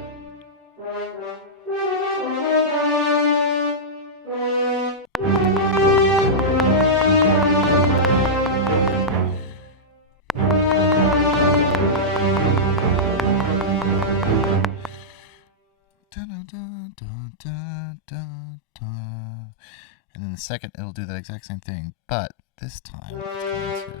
And then the second, it'll do that exact same thing, but this time it's going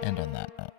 to end on that note.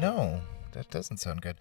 No, that doesn't sound good.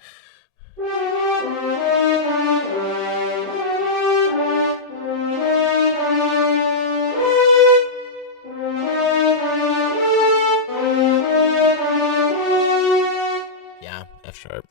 Yeah, F sharp.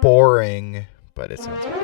Boring, but it sounds good.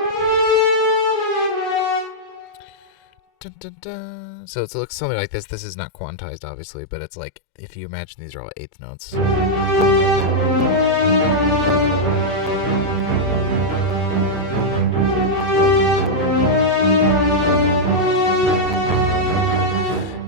Dun, dun, dun. So it looks something like this. This is not quantized, obviously, but it's like if you imagine these are all eighth notes.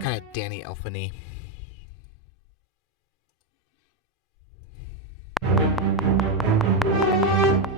Kind of Danny Elfman-y.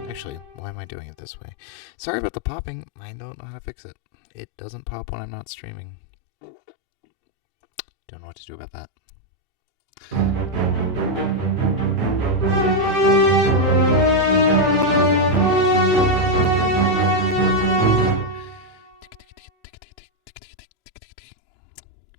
Actually, why am I doing it this way? Sorry about the popping. I don't know how to fix it. It doesn't pop when I'm not streaming. Don't know what to do about that.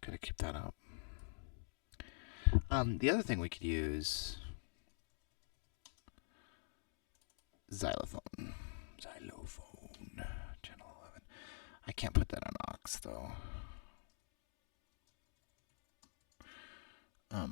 Gotta keep that up. The other thing we could use... Xylophone. Channel 11. I can't put that on aux, though.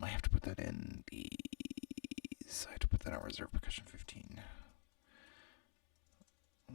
I have to put that in these. I have to put that on reserve percussion 15.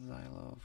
Xylophone.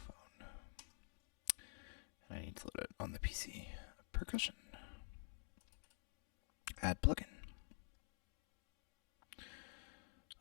And I need to load it on the PC. Percussion. Add plugin.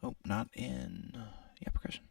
Oh, not in... Yeah, percussion.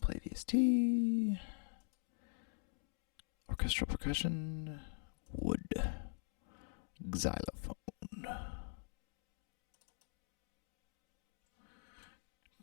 Play VST. Orchestral percussion. Wood. Xylophone.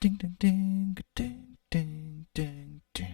Ding, ding, ding, ding, ding, ding, ding.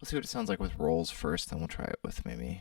Let's see what it sounds like with rolls first, then we'll try it with maybe.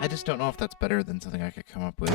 I just don't know if that's better than something I could come up with.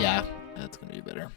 Yeah, that's gonna be better.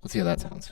Let's see how that sounds.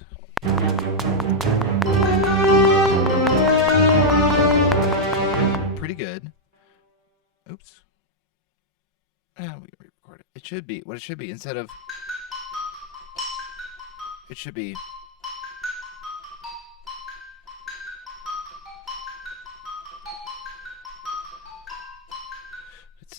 Pretty good. Oops. We can re-record it. It should be what it should be instead of. It should be.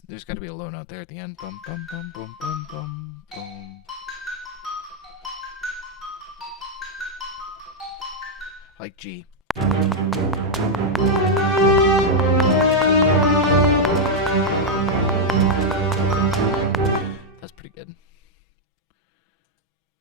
There's got to be a low note there at the end. Bum bum bum bum bum bum bum. Like G. That's pretty good.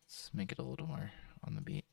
Let's make it a little more on the beat.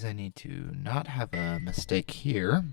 is I need to not have a mistake here.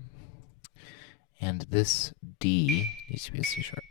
And this D needs to be a C sharp.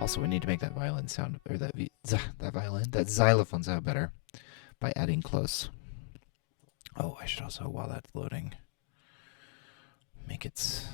Also, we need to make that violin sound, or that xylophone sound better by adding close. Oh, I should also, while that's loading, make its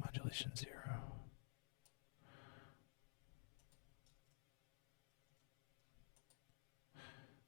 modulation 0.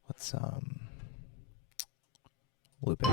Let's loop it.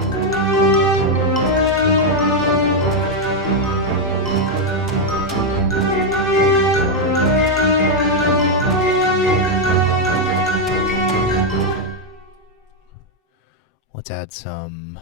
Let's add some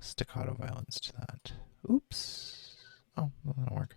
staccato violins to that. Oops. Oh, well, that'll work.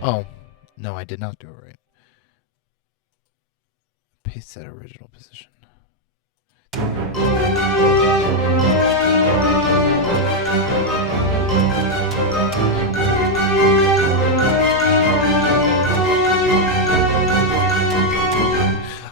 Oh, no, I did not do it right. Paste that original position.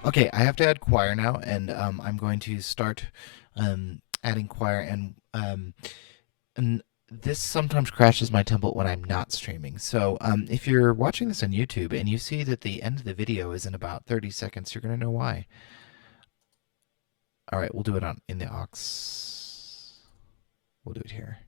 Okay, I have to add choir now, and I'm going to start adding choir, and this sometimes crashes my template when I'm not streaming. So if you're watching this on YouTube and you see that the end of the video is in about 30 seconds, you're going to know why. All right, we'll do it in the aux. We'll do it here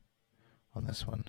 on this one.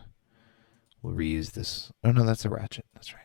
We'll reuse this. Oh, no, that's a ratchet. That's right.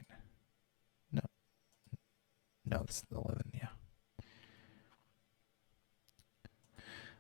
No, that's the 11, yeah.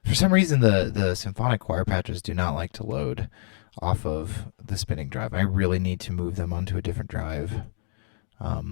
For some reason, the symphonic choir patches do not like to load off of the spinning drive. I really need to move them onto a different drive. Well,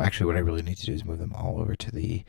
actually, what I really need to do is move them all over to the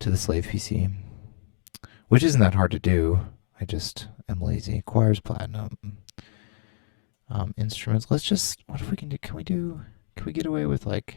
slave PC, which isn't that hard to do. I just am lazy. Choir's platinum. Instruments. Let's just. What if we can do? Can we get away with like?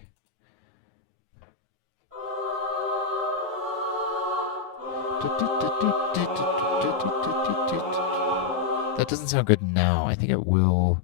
That doesn't sound good now. I think it will.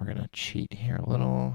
We're gonna cheat here a little.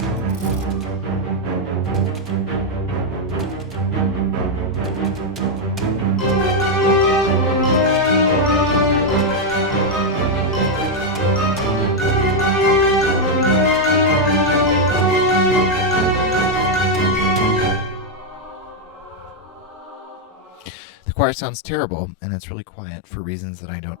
The choir sounds terrible, and it's really quiet for reasons that I don't.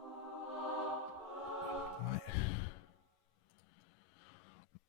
Why?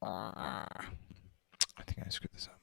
I think I screwed this up.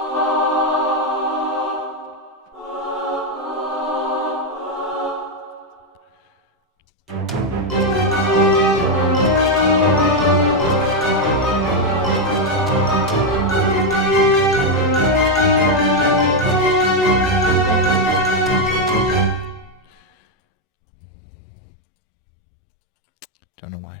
Don't know why.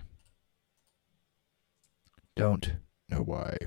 Don't know why.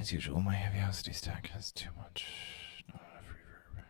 As usual, my heaviosity stack has too much. Not enough reverb.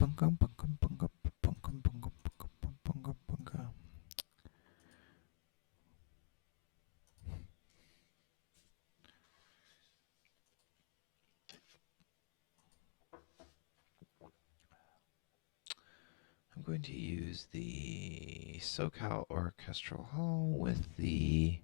Bunga, bunga, bunga, bunga, bunga, bunga, bunga, bunga. I'm going to use the SoCal Orchestral Hall with the.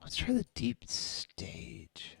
Let's try the deep stage.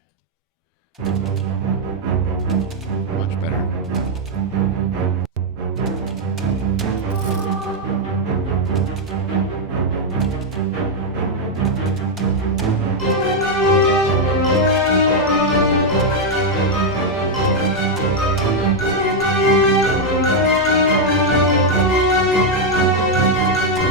Much better.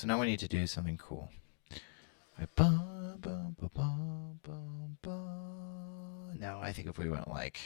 so now we need to do something cool. Now I think if we went like...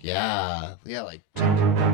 Yeah, like... Yeah.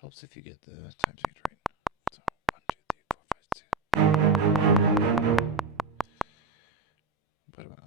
Helps if you get the time change right. So 1, 2, 3, 4, 5, 6. What about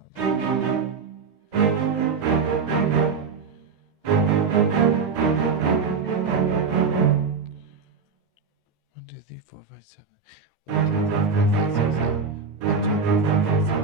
1, 2, 3, 4, 5, 7. 1, 2, 3, 4, 5, 6, 7. 1, 2, 3, 4, 5, 6,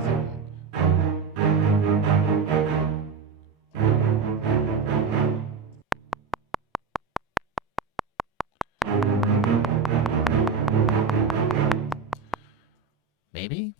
7. Maybe?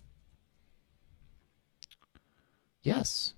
Yes.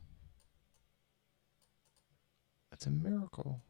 That's a miracle.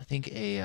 I think a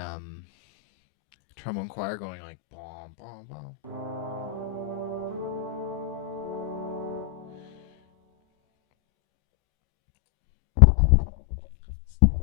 trombone choir going like bom bom bom.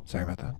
Sorry about that.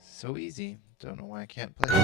So easy. Don't know why I can't play it.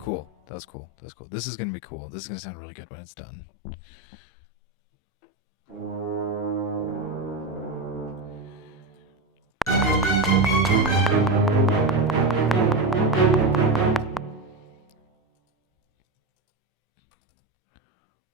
Cool. That was cool. That was cool. This is going to be cool. This is going to sound really good when it's done.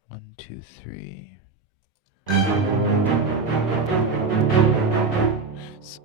One, two, three.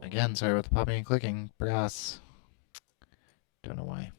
Again, sorry about the popping and clicking. Brass. Don't know why.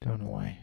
Don't know why.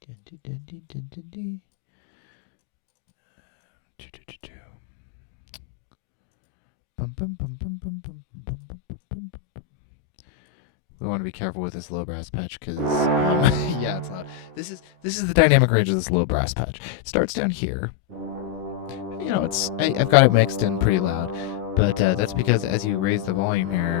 We want to be careful with this low brass patch because, yeah, it's loud. This is the dynamic range of this low brass patch. It starts down here. You know, I've got it mixed in pretty loud, but that's because as you raise the volume here,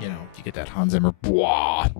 you know, you get that Hans Zimmer blah.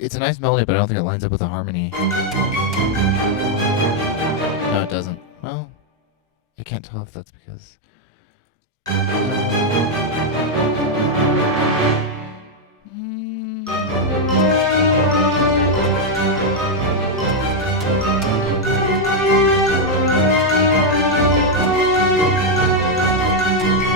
It's a nice melody, but I don't think it lines up with the harmony. No, it doesn't. Well, I can't tell if that's because...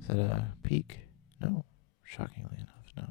Is that a peak? No. Shockingly enough, no.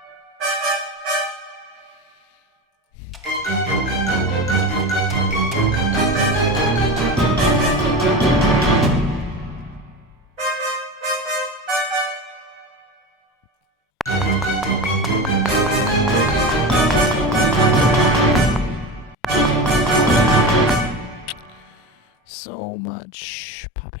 So much popping.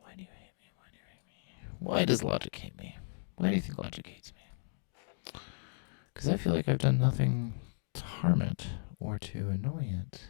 Why do you hate me? Why do you hate me? Why does Logic hate me? Why do you think Logic hates me? Because I feel like I've done nothing to harm it or to annoy it.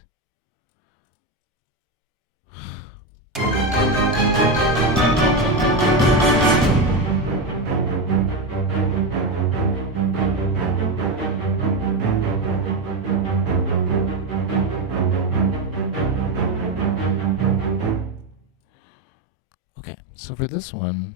Okay, so for this one,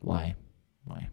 why? Why?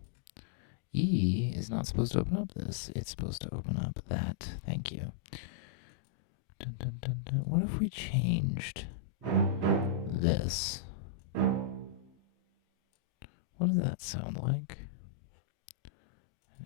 E is not supposed to open up this. It's supposed to open up that. Thank you. Dun, dun, dun, dun. What if we changed this? What does that sound like?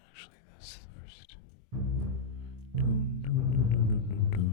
Actually, this first. Dun, dun, dun, dun, dun, dun.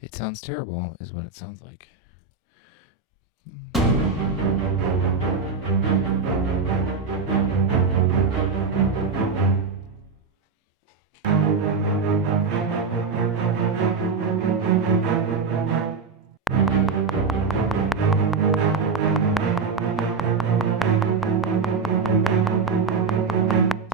It sounds terrible, is what it sounds like.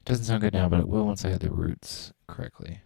It doesn't sound good now, but it will once I hit the roots correctly.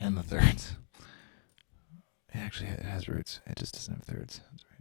And the thirds. Actually, it has roots. It just doesn't have thirds. That's right.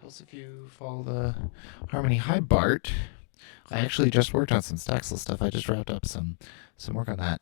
Helps if you follow the harmony. Hi, Bart. I actually just worked on some Staxel stuff. I just wrapped up some work on that.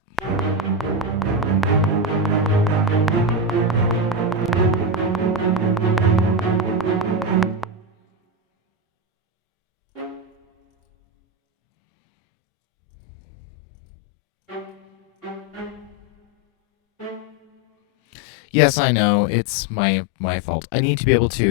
Yes, I know. It's my fault. I need to be able to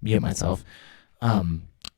mute myself.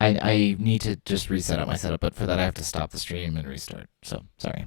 I need to just reset up my setup, but for that I have to stop the stream and restart. So sorry.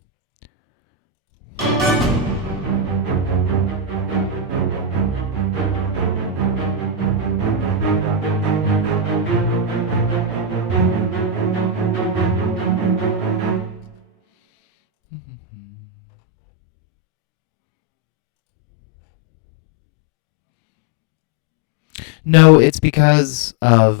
No, it's because of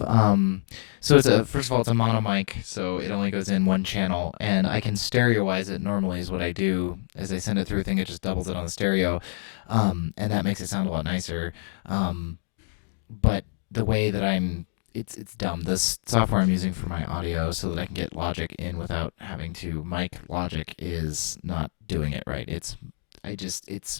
so it's a first of all it's a mono mic, so it only goes in one channel, and I can stereoize it normally is what I do. As I send it through a thing, it just doubles it on the stereo, and that makes it sound a lot nicer. But the way that it's dumb. This software I'm using for my audio so that I can get Logic in without having to mic Logic is not doing it right. It's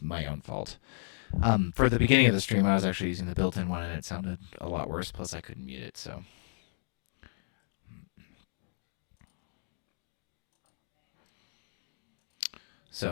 my own fault. For the beginning of the stream, I was actually using the built-in one, and it sounded a lot worse. Plus, I couldn't mute it, so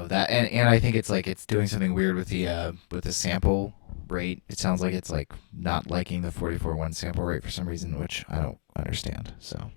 that and I think it's like it's doing something weird with the sample rate. It sounds like it's like not liking the 44.1 sample rate for some reason, which I don't understand. So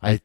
I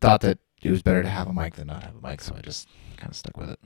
thought that it was better to have a mic than not have a mic, so I just kind of stuck with it.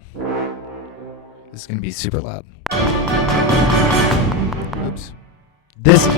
This is gonna be super loud. Oops. This is.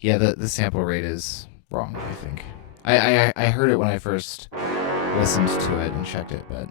Yeah, the sample rate is wrong, I think. I heard it when I first listened to it and checked it, but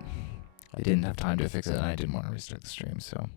I didn't have time to fix it, and I didn't want to restart the stream, so.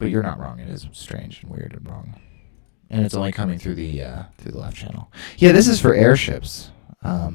But you're not wrong. It is strange and weird and wrong. And it's only coming through the left channel. Yeah, this is for airships.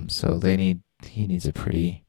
So he needs a pretty.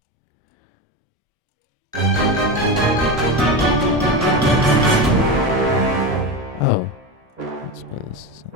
Oh, that's why this isn't.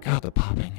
God, the popping.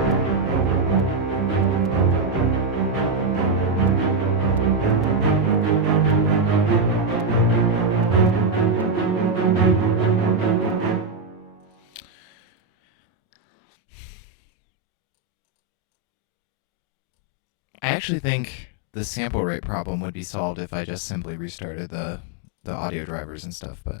I actually think the sample rate problem would be solved if I just simply restarted the audio drivers and stuff, but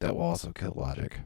that will also kill Logic.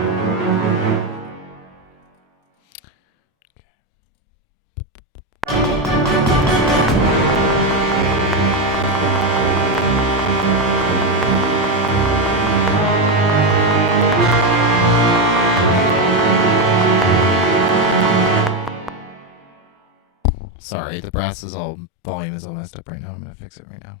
Sorry, the brass is all volume is all messed up right now. I'm gonna fix it right now.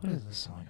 What is this song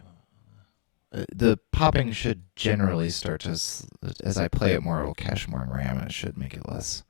about? The popping should generally start to, as I play it more, it'll cache more in RAM, and it should make it less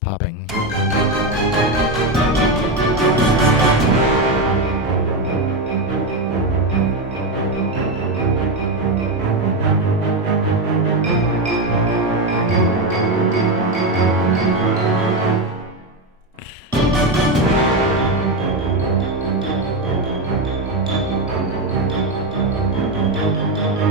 popping.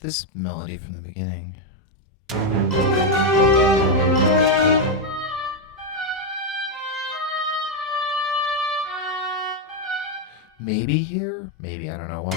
this melody from the beginning. Maybe here? Maybe, I don't know. I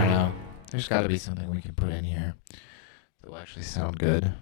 don't know. There's got to be something we can put in here that will actually sound good.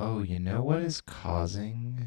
Oh, you know what is causing?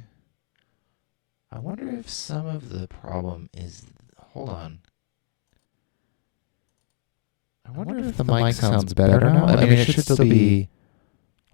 I wonder if some of the problem is... Hold on. I wonder if the mic sounds better now. I mean, it should still be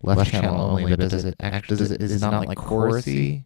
left channel only, but is it not like chorusy?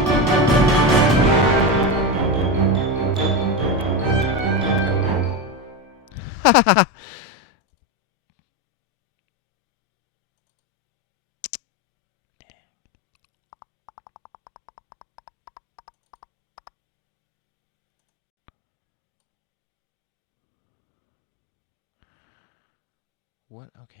What? Okay.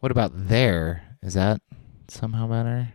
What about there? Is that somehow better?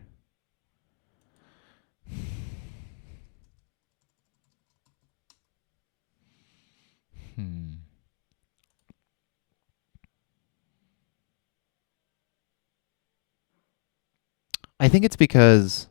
I think it's because...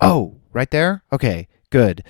Oh, right there? Okay, good.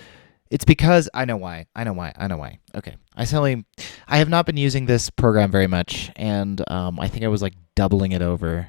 It's because... I know why. Okay. I have not been using this program very much, and I think I was like doubling it over.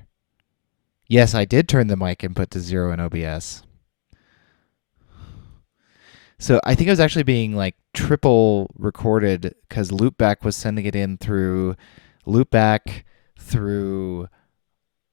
Yes, I did turn the mic input to 0 in OBS. So I think it was actually being like triple recorded because Loopback was sending it in through Loopback, through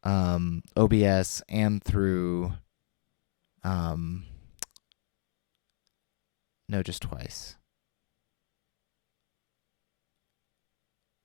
OBS, and through no, just twice.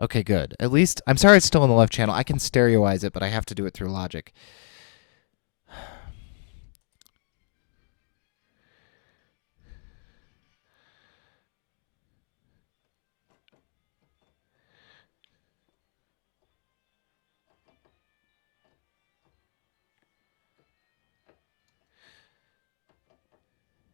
Okay, good. At least I'm sorry it's still on the left channel. I can stereoize it, but I have to do it through Logic.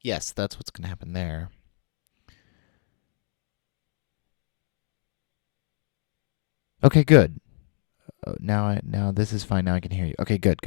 Yes, that's what's going to happen there. Okay, good. Now this is fine. Now I can hear you. Okay, good.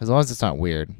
As long as it's not weird.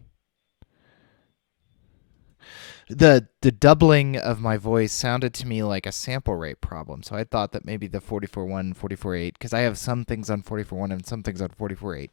The doubling of my voice sounded to me like a sample rate problem. So I thought that maybe the 44.1, 44.8, because I have some things on 44.1 and some things on 44.8.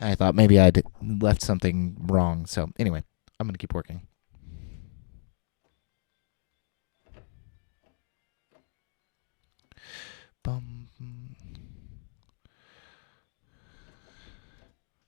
And I thought maybe I'd left something wrong. So anyway, I'm going to keep working.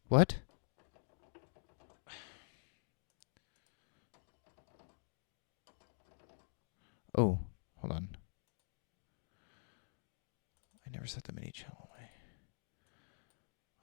What? Oh, hold on. I never set the MIDI channel away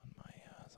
on my xylophone.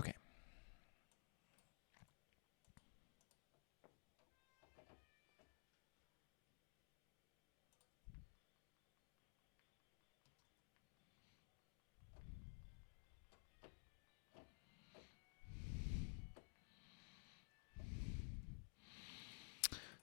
Okay.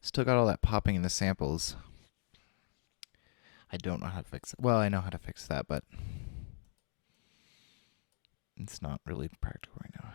Still got all that popping in the samples. I don't know how to fix it. Well, I know how to fix that, but it's not really practical right now.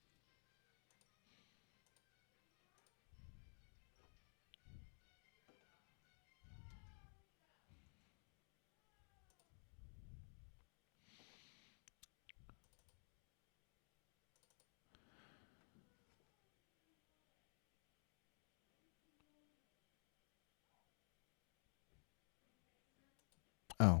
Oh,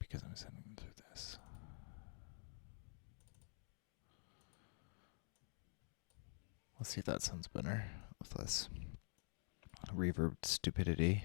because I'm sending them through this. Let's see if that sounds better with less reverb stupidity.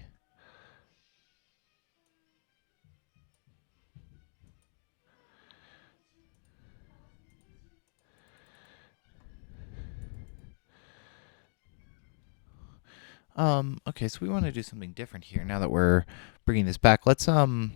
Okay, so we want to do something different here now that we're bringing this back. Let's, so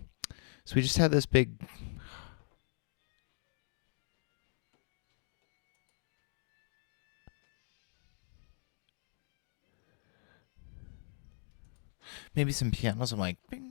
we just had this big, maybe some pianos. I'm like, bing.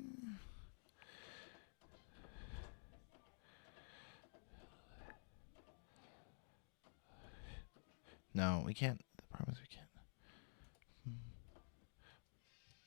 No, we can't. The problem is we can't.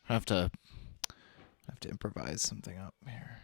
I have to improvise something up here.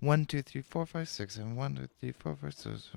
One, two, three, four, five, six, seven. 1, 2, 3, 4, 5, 6.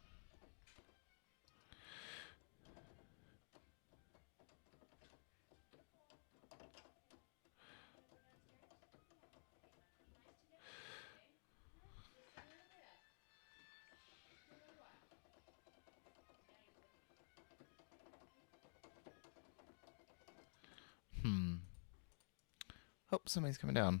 Oh, somebody's coming down.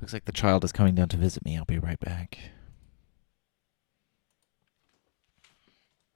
Looks like the child is coming down to visit me. I'll be right back.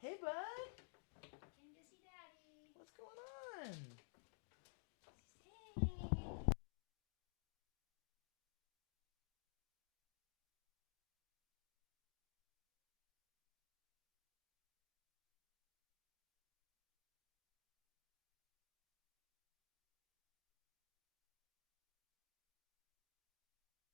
Hey, bud. Came to see Daddy. What's going on?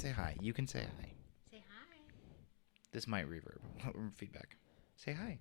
Say hi. You can say hi. Say hi. This might reverb. Feedback. Say hi.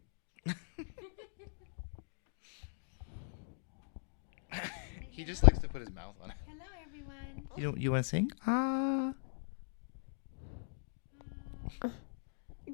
He just likes to put his mouth on it. Hello, everyone. You want to sing? Ah.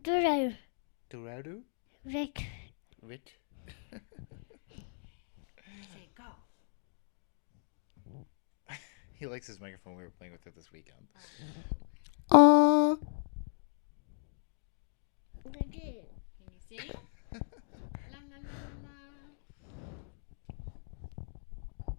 Dorado. Dorado? Rick. Wit. Say go. He likes his microphone. We were playing with it this weekend. Can you sing? La la la la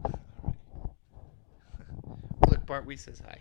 la. Look, Bart, we says hi.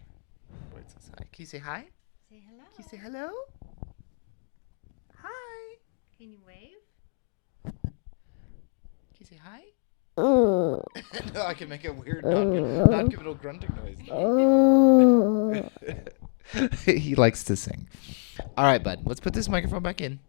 Bart says hi. Can you say hi? Say hello. Can you say hello? Hi. Can you wave? Can you say hi? Oh. No, I can make a weird non-committal grunting noise. He likes to sing. All right, bud. Let's put this microphone back in.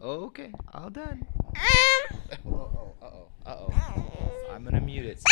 Okay, all done. Uh-oh. I'm going to mute it. So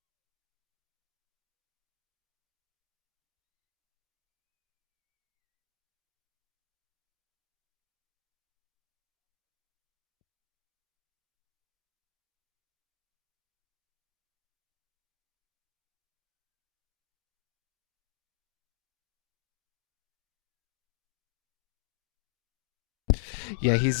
yeah, he's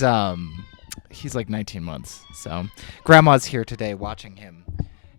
like 19 months. So, grandma's here today watching him,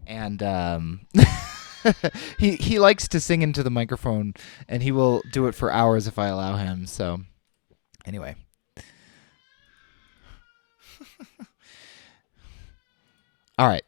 and he likes to sing into the microphone, and he will do it for hours if I allow him. So, anyway. All right,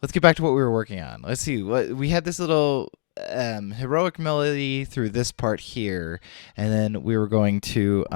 let's get back to what we were working on. Let's see. What we had this little heroic melody through this part here, and then we were going to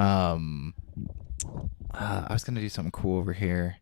I was gonna do something cool over here.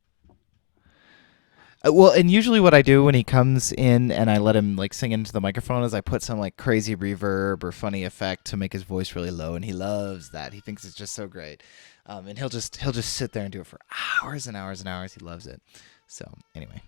Well, and usually what I do when he comes in and I let him like sing into the microphone is I put some like crazy reverb or funny effect to make his voice really low, and he loves that. He thinks it's just so great, and he'll just sit there and do it for hours and hours and hours. He loves it. So anyway.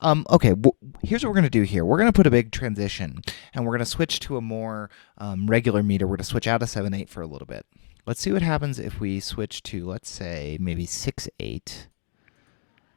Okay, here's what we're going to do here. We're going to put a big transition, and we're going to switch to a more regular meter. We're going to switch out of 7/8 for a little bit. Let's see what happens if we switch to, let's say, maybe 6/8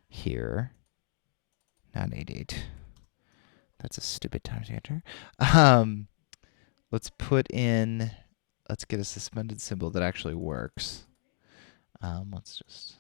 here. Not 8/8. That's a stupid time signature. Let's put in, let's get a suspended symbol that actually works. Let's just...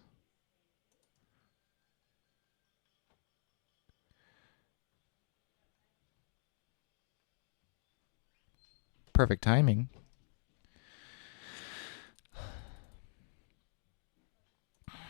Perfect timing.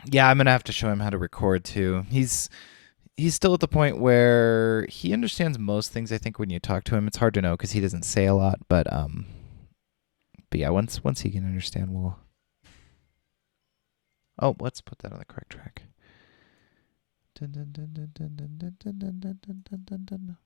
Yeah, I'm gonna have to show him how to record too. He's still at the point where he understands most things. I think when you talk to him, it's hard to know because he doesn't say a lot. But yeah, once he can understand, we'll... Oh, let's put that on the correct track. Dun, dun, dun, dun, dun, dun, dun, dun, dun, dun, dun, dun, dun.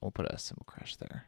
We'll put a cymbal crash there.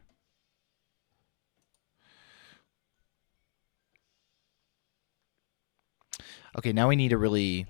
Okay, now we need a really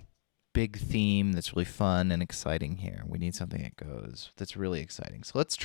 big theme that's really fun and exciting here. We need something that goes, that's really exciting. So let's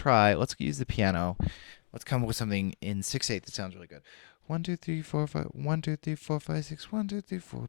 use the piano. Let's come up with something in 6/8 that sounds really good. 1, 2, 3, 4, 5. 1, 2, 3, 4, 5, 6. 1, 2, 3, 4.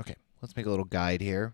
Okay, let's make a little guide here.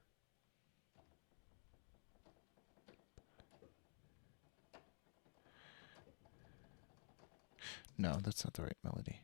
No, that's not the right melody.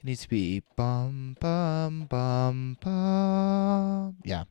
It needs to be bum bum bum bum. Yeah.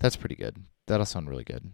That's pretty good. That'll sound really good.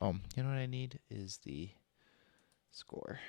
Oh, you know what I need is the score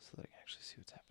so that I can actually see what's happening.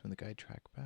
Turn the guide track back.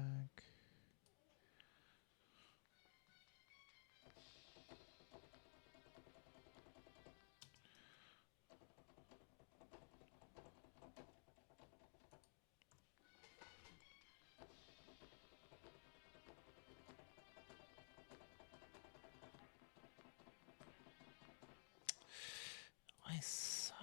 I suck.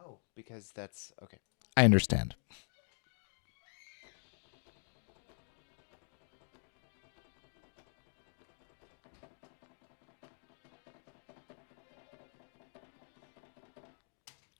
Oh, because that's okay. I understand.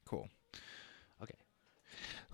Cool. Okay.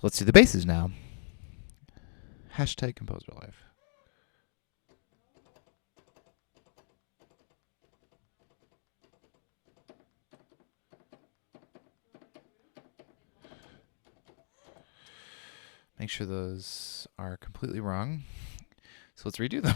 Let's do the bases now. Hashtag Composer Life. Make sure those are completely wrong. So let's redo them.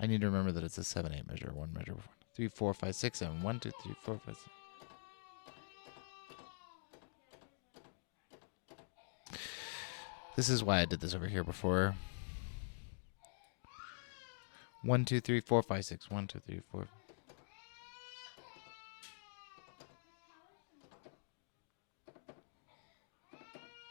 I need to remember that it's a 7/8 measure. One measure before. 3, 4, 5, 6, 7. 1, 2, 3, 4, 5, 6. This is why I did this over here before. 1, 2, 3, 4, 5, 6. 1, 2, 3, 4.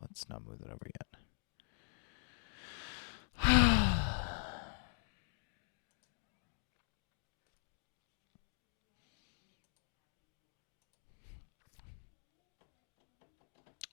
Let's not move that over yet.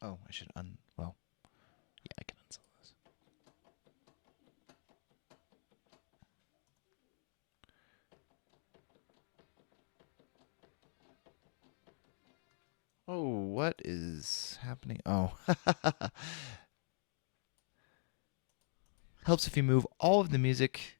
Oh, I should well, yeah, I can unsell this. Oh, what is happening? Oh. Helps if you move all of the music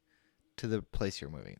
to the place you're moving.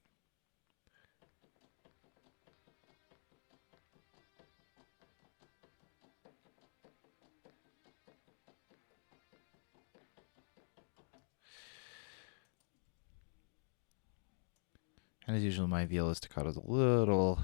And as usual, my viola staccato is a little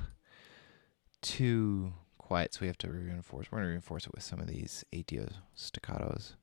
too quiet, so we have to reinforce. We're going to reinforce it with some of these ATO staccatos.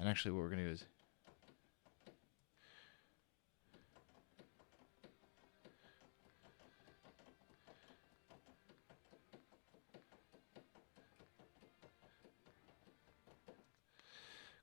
And actually, what we're going to do is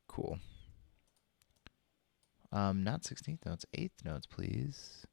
cool. Not 16th notes, 8th notes, please.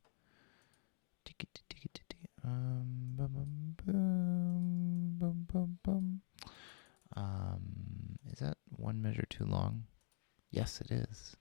Is that one measure too long? Yes, it is.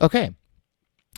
Okay.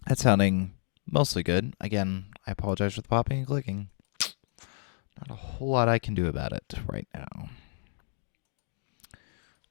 That's sounding mostly good. Again, I apologize for the popping and clicking. Not a whole lot I can do about it right now.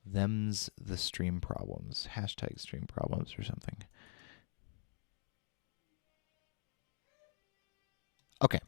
Them's the stream problems. Hashtag stream problems or something. Okay.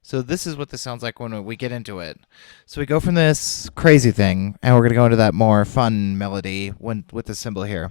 So this is what this sounds like when we get into it. So we go from this crazy thing, and we're going to go into that more fun melody with the cymbal here.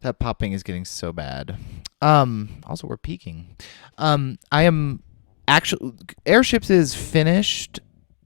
That popping is getting so bad. Also, we're peaking. I am actually Airships is finished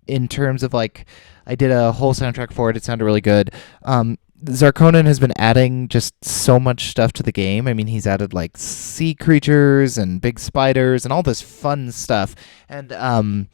in terms of like I did a whole soundtrack for it. It sounded really good. Zarkonan has been adding just so much stuff to the game. I mean, he's added like sea creatures and big spiders and all this fun stuff. And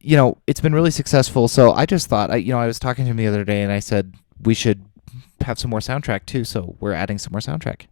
you know, it's been really successful. So I just thought, I was talking to him the other day, and I said we should have some more soundtrack too, so we're adding some more soundtrack.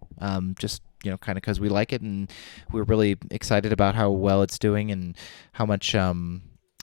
just kind of because we like it and we're really excited about how well it's doing and how much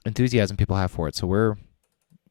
enthusiasm people have for it. So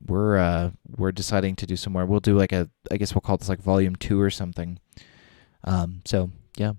we're deciding to do some more. We'll do like I guess we'll call this like volume 2 or something. So yeah.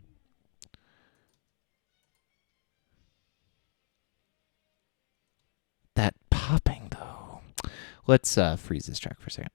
That popping though. Let's freeze this track for a second.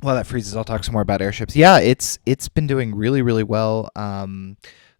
While that freezes, I'll talk some more about airships. Yeah, it's been doing really, really well.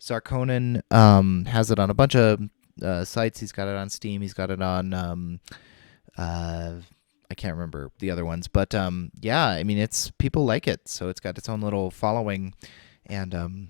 Zarkonin has it on a bunch of sites. He's got it on Steam. He's got it on I can't remember the other ones, but yeah, I mean it's people like it, so it's got its own little following, and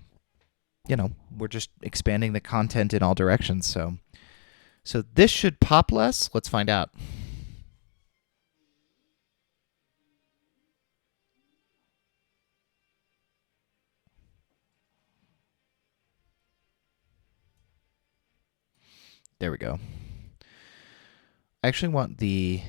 we're just expanding the content in all directions. So this should pop less. Let's find out. There we go. I actually want the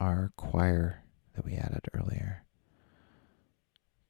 our choir that we added earlier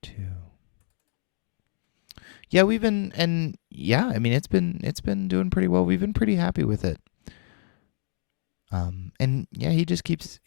to. Yeah, I mean it's been doing pretty well. We've been pretty happy with it. And yeah, he just keeps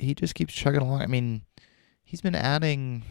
chugging along. I mean, he's been adding.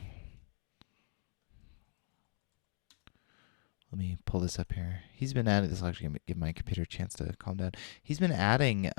Let me pull this up here. He's been adding. This will actually give my computer a chance to calm down. He's been adding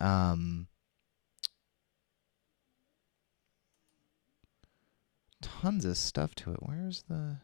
tons of stuff to it. Where's the?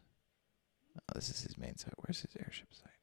Oh, this is his main site. Where's his airship site?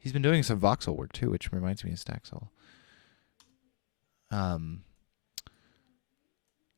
He's been doing some voxel work too, which reminds me of Staxel.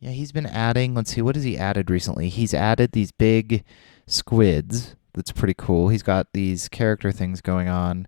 Yeah, he's been adding. Let's see, what has he added recently? He's added these big squids. That's pretty cool. He's got these character things going on.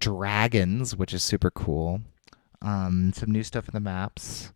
Dragons, which is super cool. Some new stuff in the maps.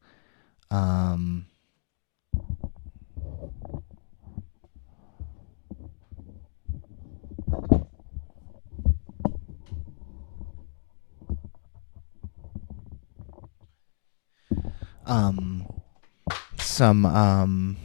Some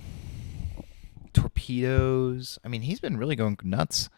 torpedoes. I mean, he's been really going nuts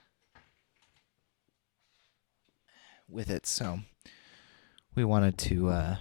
with it. So we wanted to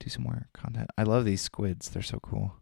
do some more content. I love these squids. They're so cool.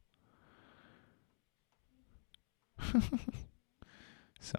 So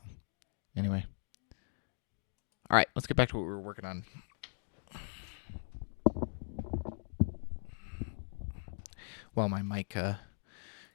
anyway. All right, let's get back to what we were working on. While my mic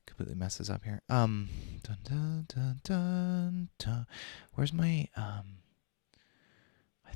completely messes up here. Dun, dun, dun, dun, dun. Where's my I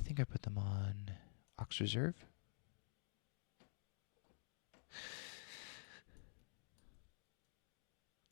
think I put them on aux reserve.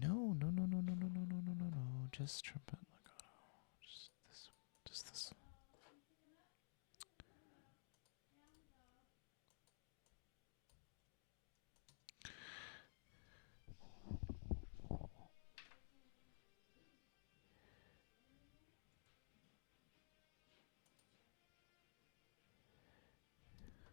No. Just trumpet legato. Just this.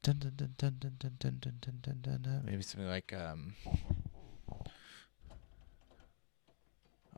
Dun, dun, dun, dun, dun, dun, dun, dun, dun, dun, dun, dun. Maybe something like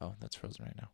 oh, that's frozen right now.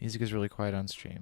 Music is really quiet on stream.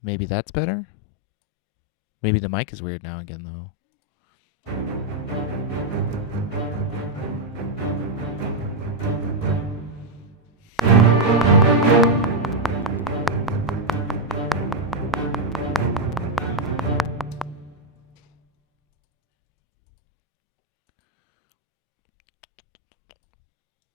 Maybe that's better. Maybe the mic is weird now again, though.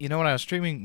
You know, when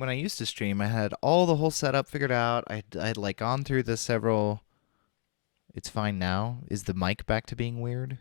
I used to stream, I had all the whole setup figured out. I'd like gone through the several. It's fine now. Is the mic back to being weird?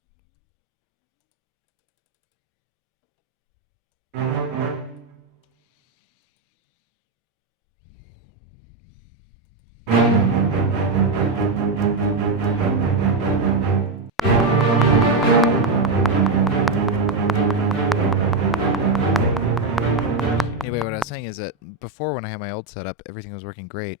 funny is that before, when I had my old setup, everything was working great,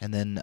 and then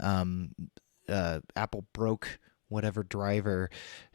Apple broke whatever driver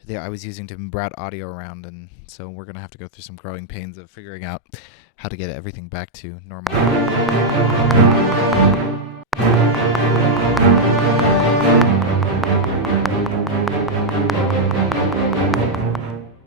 I was using to route audio around, and so we're gonna have to go through some growing pains of figuring out how to get everything back to normal.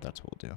That's what we'll do.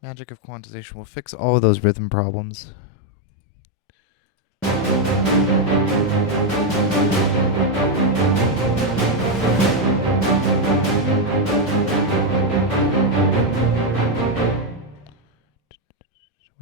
Magic of quantization will fix all of those rhythm problems. We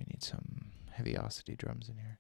need some heaviosity drums in here.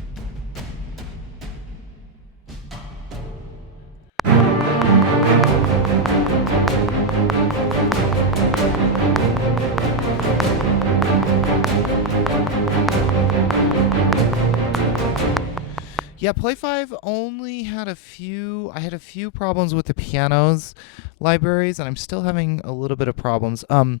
Yeah, Play 5 only had a few. I had a few problems with the pianos libraries, and I'm still having a little bit of problems. On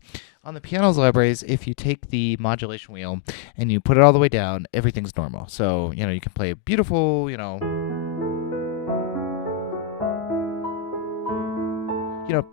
the pianos libraries, if you take the modulation wheel and you put it all the way down, everything's normal. So, you can play beautiful,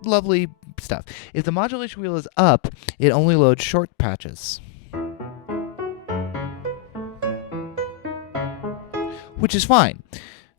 lovely stuff. If the modulation wheel is up, it only loads short patches, which is fine.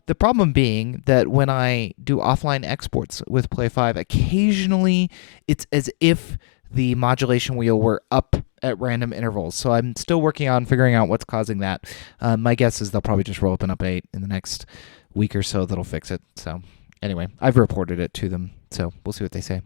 The problem being that when I do offline exports with Play 5, occasionally it's as if the modulation wheel were up at random intervals. So I'm still working on figuring out what's causing that. My guess is they'll probably just roll up an update in the next week or so that'll fix it. So anyway, I've reported it to them, so we'll see what they say.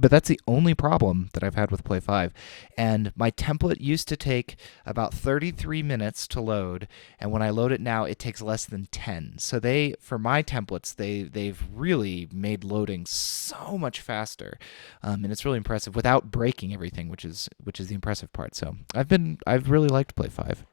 But that's the only problem that I've had with Play 5. And my template used to take about 33 minutes to load, and when I load it now, it takes less than 10. So for my templates, they've really made loading so much faster, and it's really impressive without breaking everything, which is the impressive part. So I've really liked Play 5.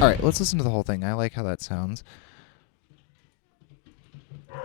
All right, let's listen to the whole thing. I like how that sounds.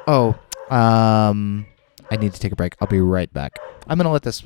Oh, I need to take a break. I'll be right back. I'll let this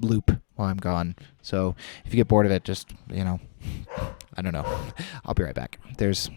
loop while I'm gone. So if you get bored of it, just, I don't know. I'll be right back. There's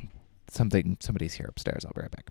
somebody's here upstairs. I'll be right back.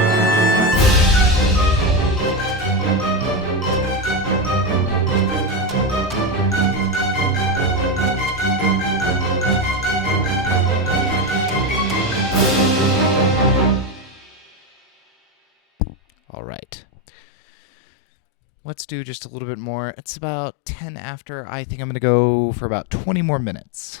let's do just a little bit more. It's about 10 after. I think I'm going to go for about 20 more minutes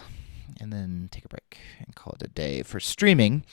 and then take a break and call it a day for streaming.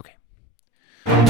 Okay. I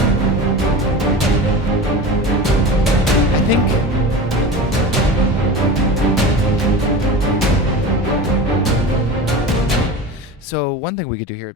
think so. One thing we could do here.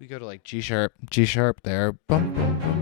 We go to like G sharp there. Bum, bum, bum, bum.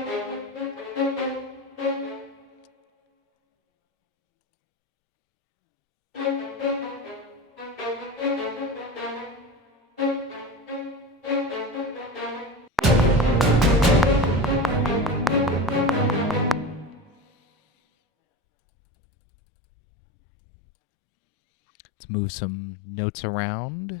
Let's move some notes around.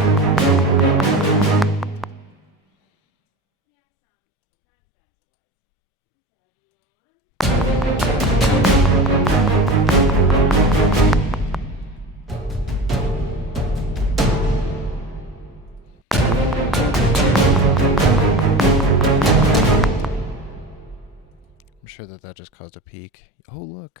I'm sure that just caused a peak. Oh, look.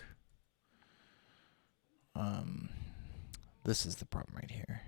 This is the problem right here.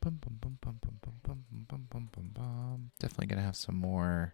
Bum, bum, bum, bum, bum, bum, bum, bum, bum, bum, bum. Definitely gonna have some more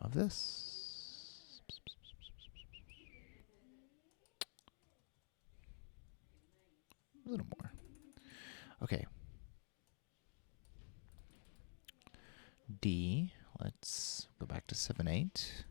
of this. A little more. Okay. D. Let's go back to 7/8.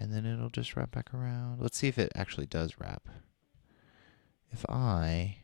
And then it'll just wrap back around. Let's see if it actually does wrap. If I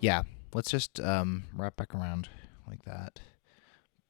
yeah, let's just wrap back around like that.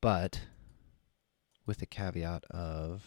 But with the caveat of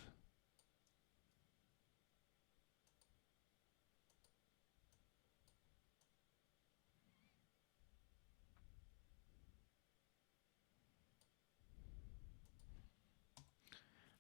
I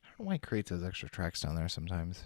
don't know why it creates those extra tracks down there sometimes.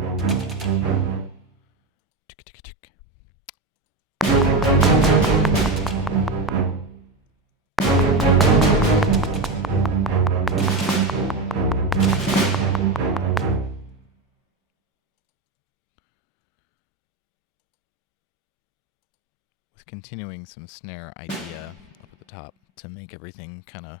With continuing some snare idea up at the top to make everything kind of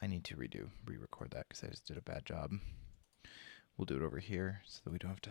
I need to re-record that because I just did a bad job We'll do it over here so that we don't have to.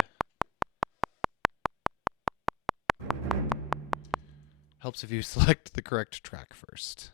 Helps if you select the correct track first.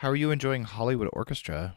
How are you enjoying Hollywood Orchestra?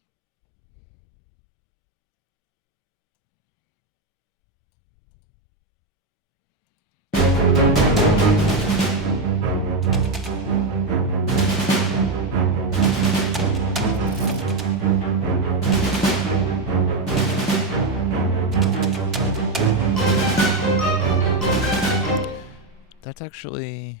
That's actually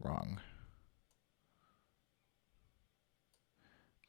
wrong.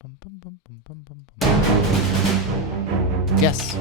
Bum, bum, bum, bum, bum, bum, bum. Yes.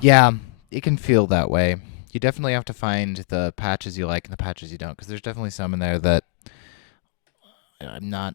Yeah, it can feel that way. You definitely have to find the patches you like and the patches you don't, because there's definitely some in there that I'm not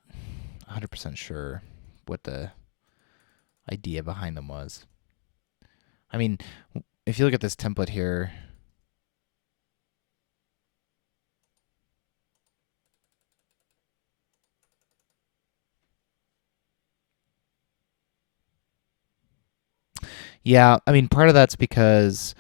100% sure what the idea behind them was. I mean, if you look at this template here, yeah, I mean, part of that's because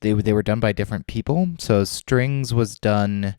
they were done by different people. So Strings was done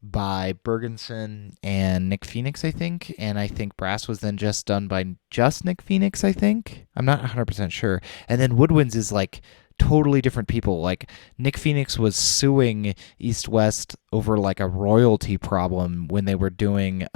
by Bergenson and Nick Phoenix, I think, and I think Brass was then just done by just Nick Phoenix, I think. I'm not 100% sure. And then Woodwinds is like totally different people. Like Nick Phoenix was suing East West over like a royalty problem when they were doing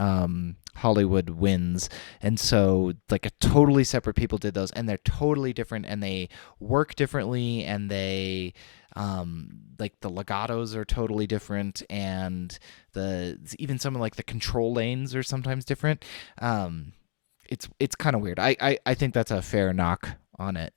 Hollywood Winds, and so like a totally separate people did those, and they're totally different, and they work differently, and they like the legatos are totally different, and the even some of like the control lanes are sometimes different. It's kind of weird. I think that's a fair knock on it.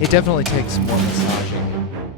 It definitely takes more massaging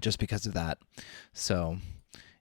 just because of that. So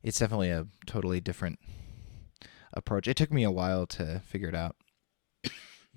it's definitely a totally different approach. It took me a while to figure it out.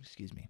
Excuse me.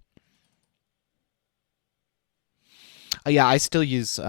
Yeah, I still use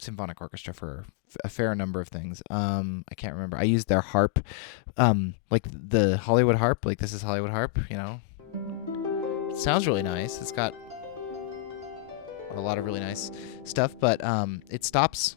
symphonic orchestra for a fair number of things. I can't remember. I used their harp, like the Hollywood harp. Like this is Hollywood harp. You know, it sounds really nice. It's got a lot of really nice stuff, but it stops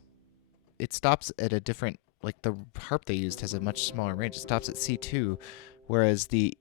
at a different, like the harp they used has a much smaller range. It stops at C2, whereas the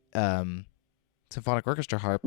symphonic orchestra harp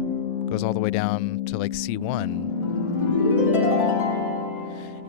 goes all the way down to like C1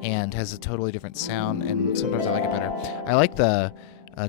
and has a totally different sound, and sometimes I like it better. I like the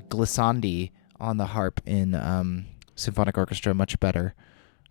glissandi on the harp in symphonic orchestra much better.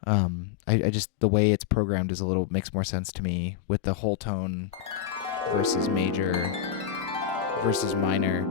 I just, the way it's programmed is makes more sense to me with the whole tone versus major versus minor.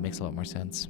Makes a lot more sense.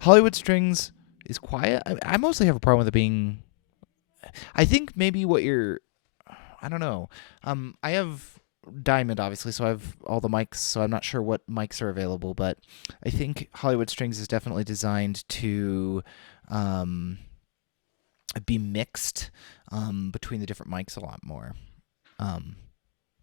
Hollywood Strings is quiet. I mostly have a problem with it being, I think maybe what you're, I don't know. I have Diamond, obviously, so I have all the mics, so I'm not sure what mics are available, but I think Hollywood Strings is definitely designed to be mixed between the different mics a lot more.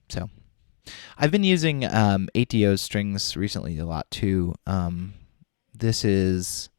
So I've been using 8DO strings recently a lot too. This is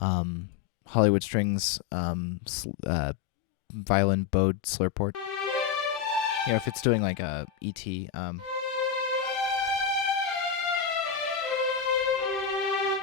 Hollywood Strings violin bowed slurport. You know, if it's doing like a ET. You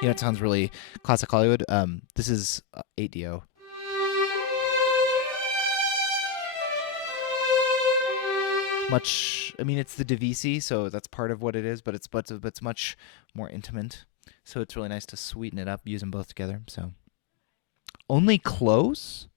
know, it sounds really classic Hollywood. This is 8DO. much. I mean, it's the Divisi, so that's part of what it is, but it's much more intimate. So it's really nice to sweeten it up, use them both together. So only close?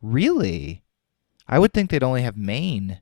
Really? I would think they'd only have main.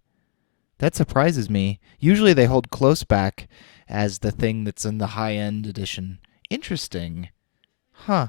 That surprises me. Usually they hold close back as the thing that's in the high end edition. Interesting. Huh.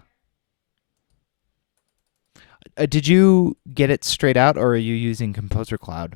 Did you get it straight out, or are you using Composer Cloud?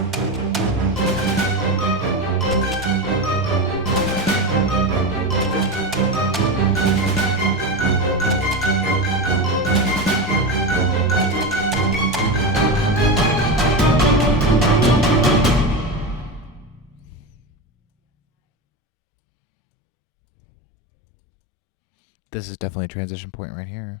This is definitely a transition point right here.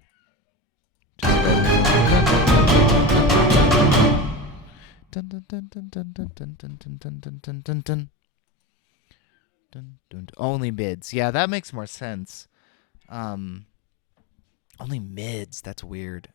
Dun dun dun dun dun dun dun dun dun dun dun dun dun dun. Dun, dun, only mids. Yeah, that makes more sense. Only mids. That's weird.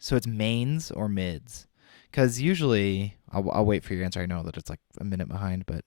So it's mains or mids? Because usually, I'll wait for your answer. I know that it's like a minute behind, but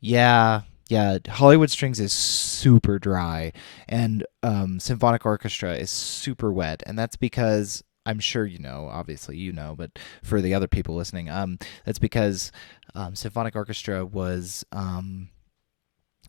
yeah, Hollywood Strings is super dry, and Symphonic Orchestra is super wet, and that's because I'm sure you know, obviously you know, but for the other people listening, that's because Symphonic Orchestra was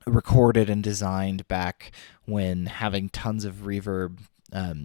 recorded and designed back when having tons of reverb,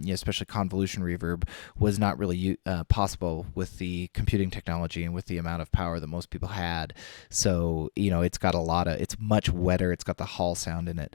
especially convolution reverb, was not really possible with the computing technology and with the amount of power that most people had. So, it's got it's much wetter. It's got the hall sound in it.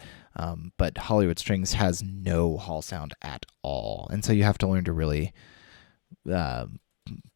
But Hollywood Strings has no hall sound at all. And so you have to learn to really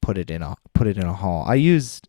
put it in a hall. I used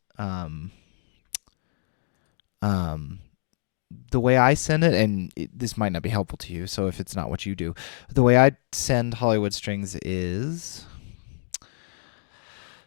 the way I send it, and this might not be helpful to you, so if it's not what you do, the way I send Hollywood Strings is,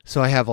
so I have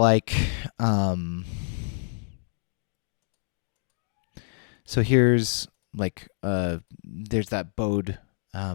so here's there's that bowed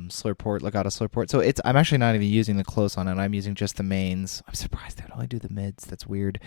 slur port, legato slur port. So I'm actually not even using the close on it. I'm using just the mains. I'm surprised they would only do the mids. That's weird.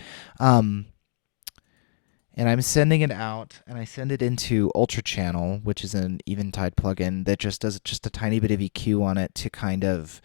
And I'm sending it out, and I send it into Ultra Channel, which is an Eventide plugin that just does just a tiny bit of EQ on it to kind of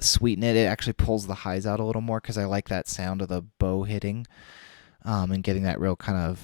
sweeten it. It actually pulls the highs out a little more because I like that sound of the bow hitting and getting that real kind of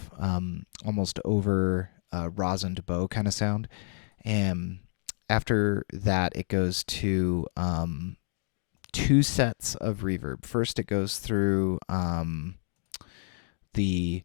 almost over rosined bow kind of sound. And after that, it goes to 2 sets of reverb. First, it goes through the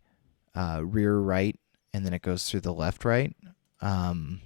rear right, and then it goes through the left right. I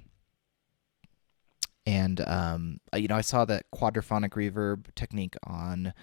saw that quadraphonic reverb technique on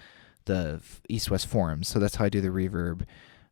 the East-West forums, so that's how I do the reverb.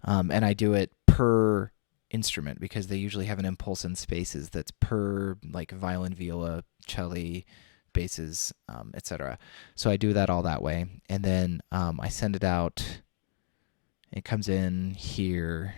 And I do it per instrument because they usually have an impulse in spaces that's per violin, viola, cello, basses, etc. So I do that all that way, and then I send it out. It comes in here,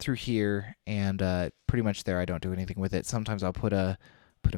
through here, and pretty much there I don't do anything with it. Sometimes I'll put a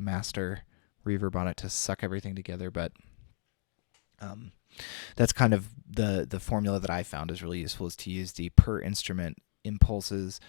master reverb on it to suck everything together, but that's kind of the formula that I found is really useful, is to use the per instrument impulses.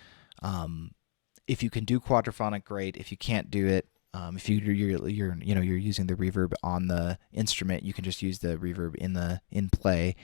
If you can do quadraphonic, great. If you can't do it, if you're using the reverb on the instrument, you can just use the reverb in play,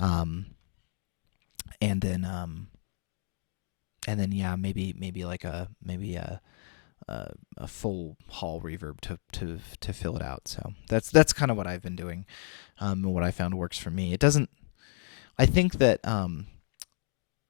and then maybe a full hall reverb to fill it out. So that's kind of what I've been doing, and what I found works for me. It doesn't. I think that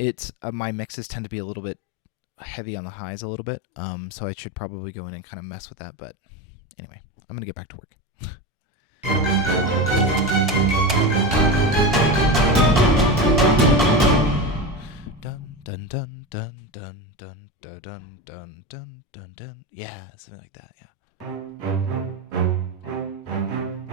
it's my mixes tend to be a little bit heavy on the highs a little bit, so I should probably go in and kind of mess with that, but anyway, I'm gonna get back to work. Dun dun dun dun dun dun dun dun dun dun dun dun. Yeah, something like that. Yeah.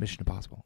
Mission Impossible.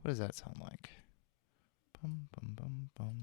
What does that sound like? Bum, bum, bum, bum.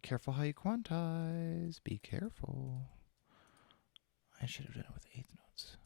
Careful how you quantize. Be careful. I should have done it with eighth notes.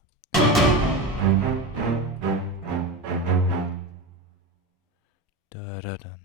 Da da dun.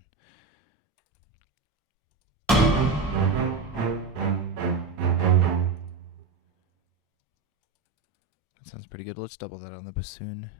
That sounds pretty good. Let's double that on the bassoon.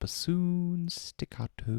Bassoon staccato.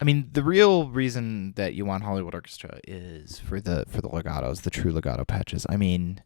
I mean, the real reason that you want Hollywood Orchestra is for the legatos, the true legato patches. I mean,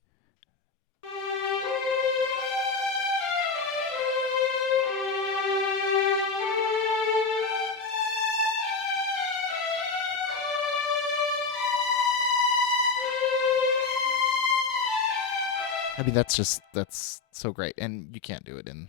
that's so great, and you can't do it in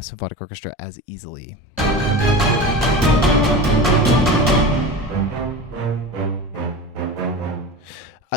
symphonic orchestra as easily.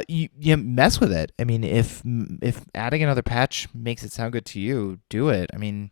You mess with it. I mean, if adding another patch makes it sound good to you, do it. I mean,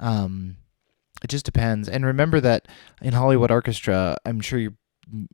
it just depends. And remember that in Hollywood Orchestra, I'm sure you're.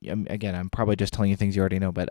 Again, I'm probably just telling you things you already know, but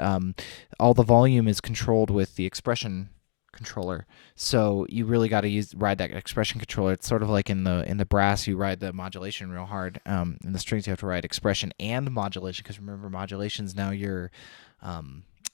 all the volume is controlled with the expression controller. So you really got to ride that expression controller. It's sort of like in the brass, you ride the modulation real hard. In the strings, you have to ride expression and modulation, because remember, modulation's now your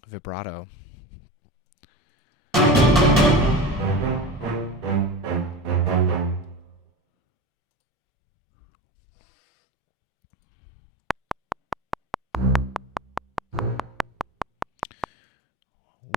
vibrato.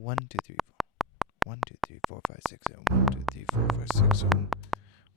One, two, three, four. 1, 2, 3, 4, 5, 6, 7. 1, 2, 3, 4, 5, 6, 7.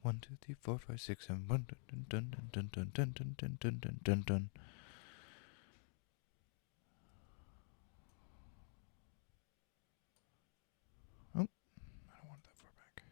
1, 2, 3, 4, 5, 6, 7. 1, dun, dun, dun, dun, dun, dun, dun, dun, dun, dun, dun. Oh, I don't want that far back.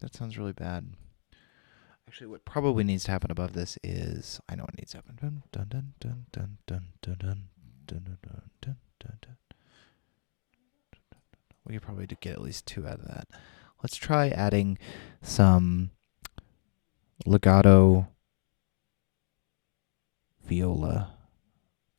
That sounds really bad. Actually, what probably needs to happen above this is, I know what needs to happen. Dun, dun, dun, dun, dun, dun, dun, dun, dun, dun, dun, dun, dun. We could probably get at least 2 out of that. Let's try adding some legato viola.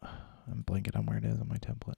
I'm blanking on where it is on my template.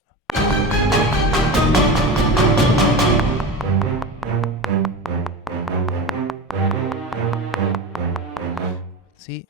See?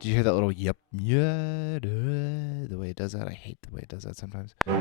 Did you hear that little yep? Yeah, the way it does that? I hate the way it does that sometimes. I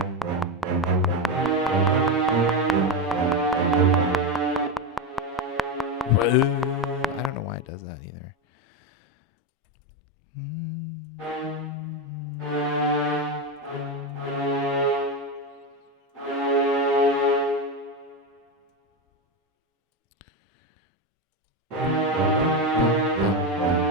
don't know why it does that either.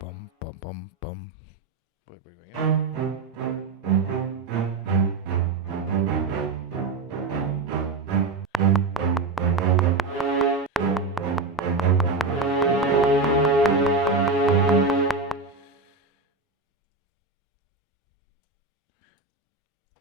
Bum, bum, bum, bum. Wait, wait, wait.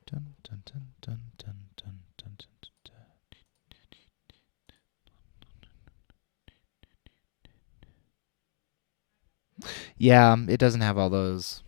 Dun, dun, dun, dun, dun, dun, dun, dun, dun. Yeah, it doesn't have all those.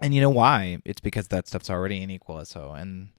And you know why? It's because that stuff's already in Equaliso. And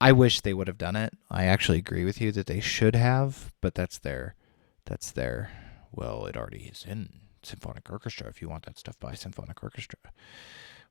I wish they would have done it. I actually agree with you that they should have, but that's their well, it already is in symphonic orchestra if you want that stuff by symphonic orchestra.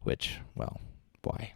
Which, well, why?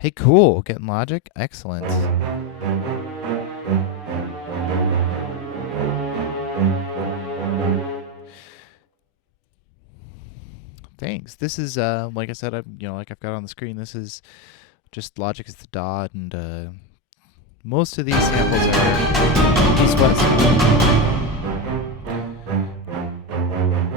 Hey, cool. Getting logic. Excellent. Thanks. This is like I said, like I've got on the screen. This is just logic is the dot, and most of these samples are east west.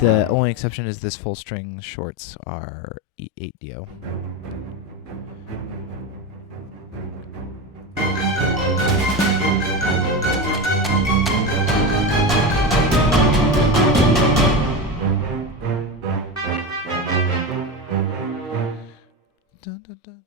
The only exception is this full string shorts are 8DO. Dun, dun, dun.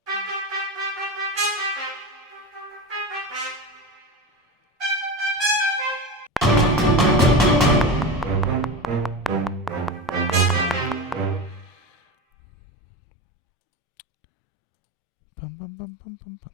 Bum, bum, bum, bum, bum, bum.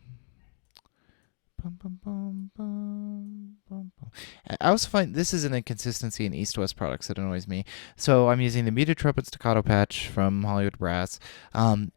Bum, bum, bum, bum, bum, bum. I also find this is an inconsistency in East-West products that annoys me. So I'm using the muted trumpet staccato patch from Hollywood Brass.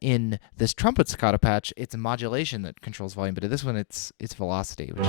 In this trumpet staccato patch, it's a modulation that controls volume, but in this one, it's velocity, which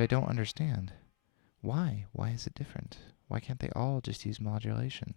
I don't understand. Why? Why is it different? Why can't they all just use modulation?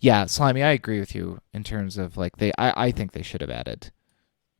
Yeah, Slimy, I agree with you in terms of like I think they should have added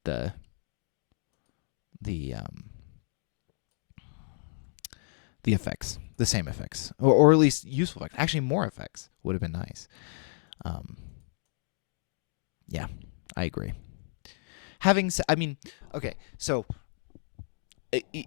the effects, the same effects, or at least useful effects. Actually, more effects would have been nice. Yeah, I agree. Okay, so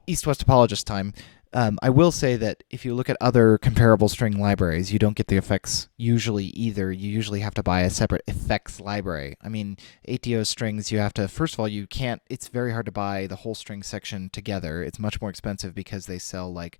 East-West apologist time. I will say that if you look at other comparable string libraries, you don't get the effects usually either. You usually have to buy a separate effects library. I mean, 8DO strings, you have to, first of all, it's very hard to buy the whole string section together. It's much more expensive because they sell like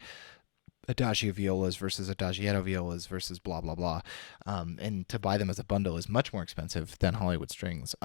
adagio violas versus adagietto violas versus blah, blah, blah. And to buy them as a bundle is much more expensive than Hollywood strings.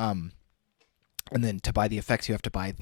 And then to buy the effects, you have to buy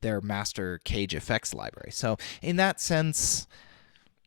their master Cage effects library. So in that sense,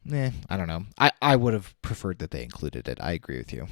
I don't know. I would have preferred that they included it. I agree with you.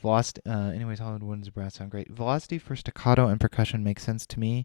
Velocity. Anyways, Hollywood Wooden's brass sound great. Velocity for staccato and percussion makes sense to me.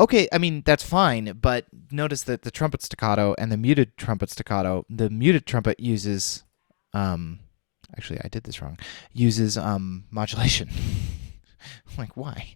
Okay, I mean, that's fine, but notice that the trumpet staccato and the muted trumpet staccato, the muted trumpet uses... actually, I did this wrong. Uses modulation. Like, why?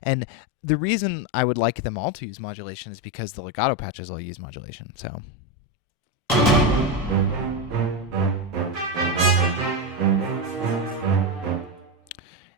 And the reason I would like them all to use modulation is because the legato patches all use modulation. So.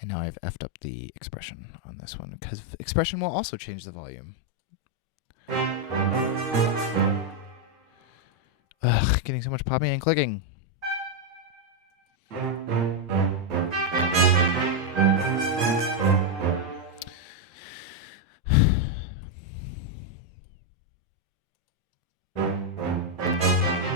And now I've effed up the expression on this one because expression will also change the volume. Ugh, getting so much popping and clicking.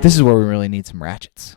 This is where we really need some ratchets.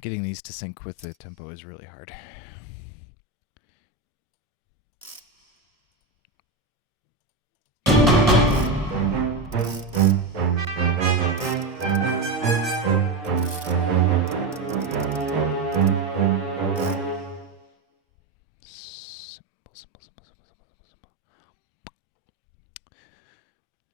Getting these to sync with the tempo is really hard.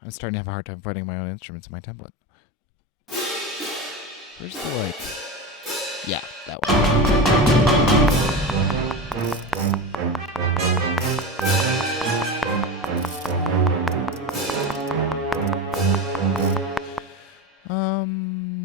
I'm starting to have a hard time finding my own instruments in my template. Where's the like? Yeah, that one.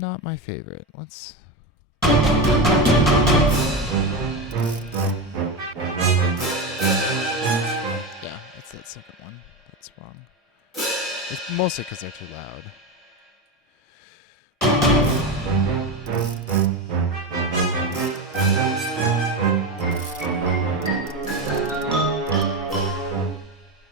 Not my favorite. Let's. Yeah, it's that second one. That's wrong. It's mostly because they're too loud.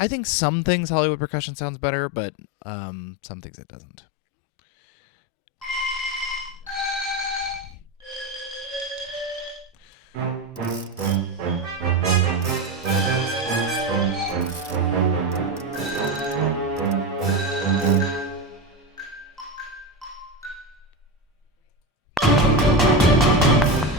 I think some things Hollywood percussion sounds better, but some things it doesn't.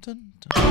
Dun, dun.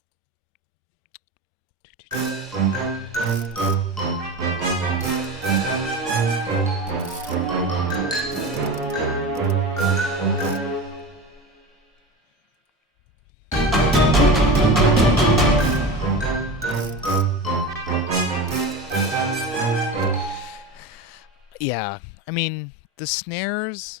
Yeah, I mean the snares.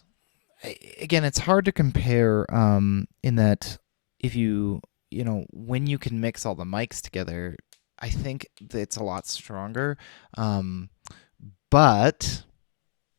Again, it's hard to compare. In that if when you can mix all the mics together, I think that it's a lot stronger. But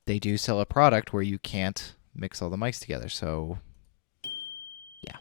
they do sell a product where you can't mix all the mics together. So, yeah.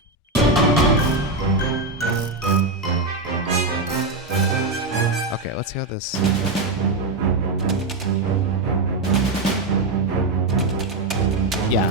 Okay, let's see how this. Yeah.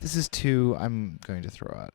This is two. I'm going to throw out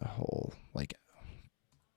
a whole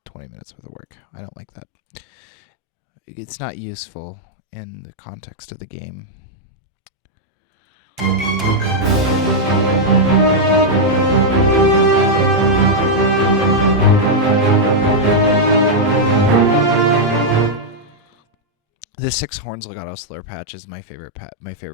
20 minutes worth of work. I don't like that. It's not useful in the context of the game. The 6 horns legato slur patch is my favorite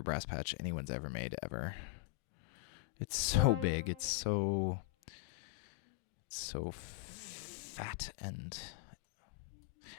brass patch anyone's ever made ever. It's so big. It's so fat, and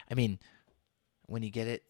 I mean, when you get it,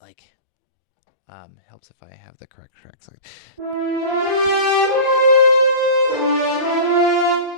helps if I have the correct tracks.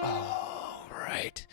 Oh, right.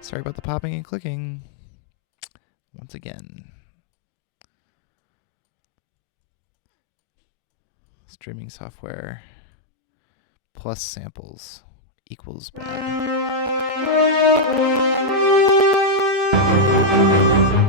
Sorry about the popping and clicking. Once again. Streaming software plus samples equals bad.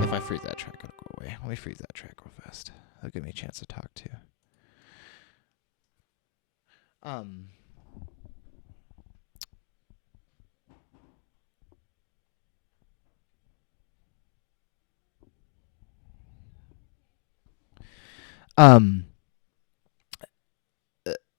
If I freeze that track, it'll go away. Let me freeze that track real fast. That'll give me a chance to talk too.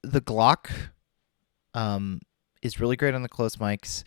The Glock is really great on the close mics.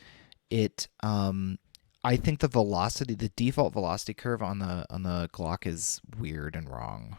I think the default velocity curve on the Glock is weird and wrong.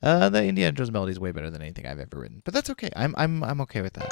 The Indiana Jones melody is way better than anything I've ever written, but that's okay. I'm okay with that.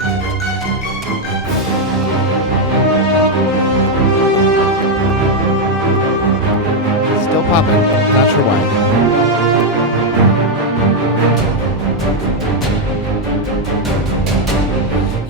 Still popping. Not sure why.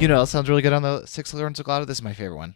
You know, it sounds really good on the 6 horns legato. This is my favorite one.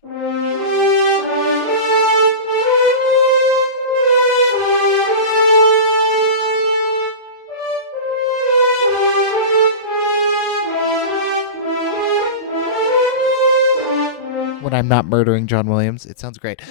I'm not murdering John Williams. It sounds great.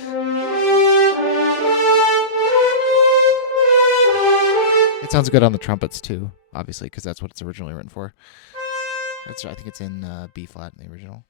It sounds good on the trumpets too, obviously, because that's what it's originally written for. I think it's in B flat in the original.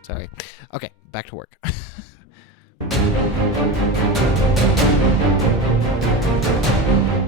Sorry. Okay, back to work.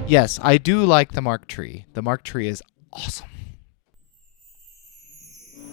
Yes, I do like the Mark III. The Mark III is awesome.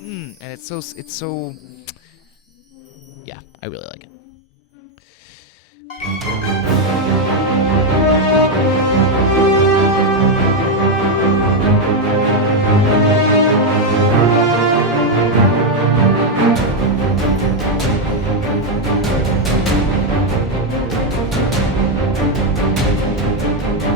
And it's so yeah, I really like it.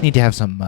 Need to have some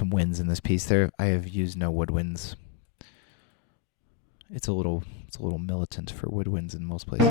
winds in this piece. There, I have used no woodwinds. It's a little militant for woodwinds in most places.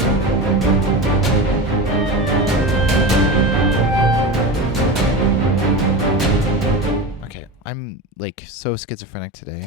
Okay, I'm like so schizophrenic today.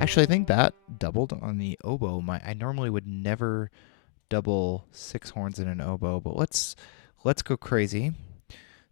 Actually, I think that doubled on the oboe. I normally would never double 6 horns in an oboe, but let's go crazy.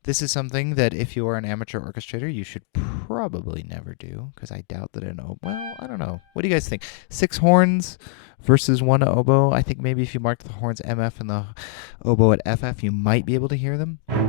This is something that if you are an amateur orchestrator, you should probably never do, because I doubt that an oboe... Well, I don't know. What do you guys think? 6 horns versus 1 oboe? I think maybe if you mark the horns MF and the oboe at FF, you might be able to hear them. I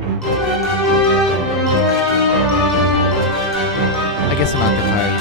guess an octave higher.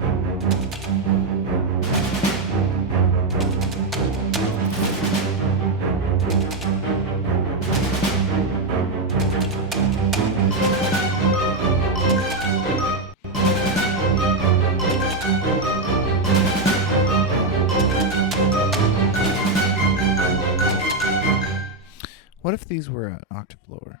What if these were an octave lower?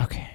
Okay.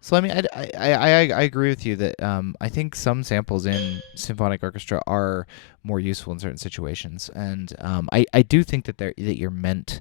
So I mean, I agree with you that I think some samples in symphonic orchestra are more useful in certain situations, and I do think that you're meant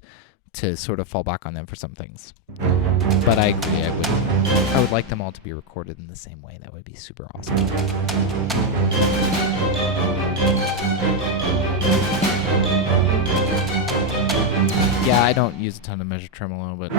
to sort of fall back on them for some things. But I agree, I would like them all to be recorded in the same way. That would be super awesome. Yeah, I don't use a ton of measured tremolo, but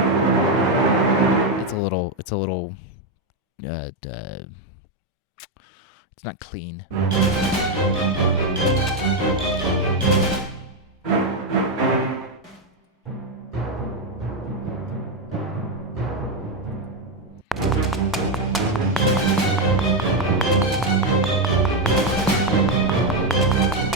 it's a little it's not clean.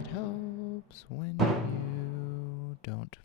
It helps when you don't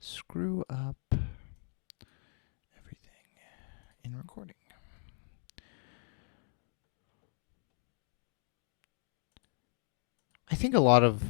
screw up everything in recording. think a lot of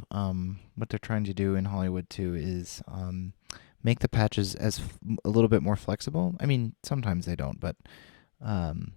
what they're trying to do in Hollywood too is make the patches a little bit more flexible. I mean, sometimes they don't, but um,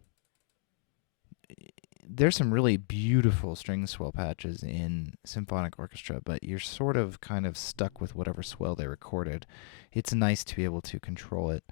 there's some really beautiful string swell patches in symphonic orchestra, but you're sort of kind of stuck with whatever swell they recorded. It's nice to be able to control it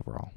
overall.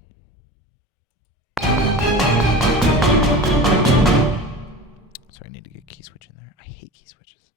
Sorry, I need to get key switch in there. I hate key switches.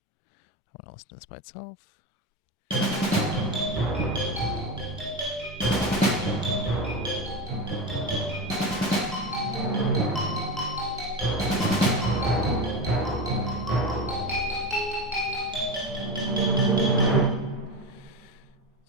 I want to listen to this by itself.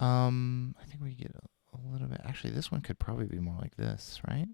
I think we get a little bit. Actually, this one could probably be more like this, right?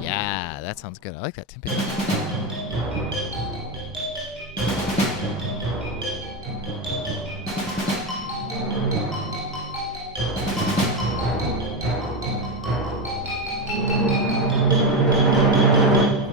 Yeah, that sounds good. I like that timpani.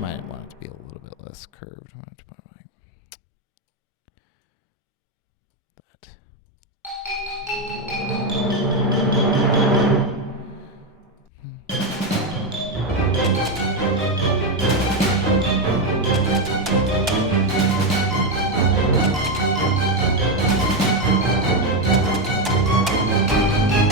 Might want it to be a little bit less curved. I want it to put like that.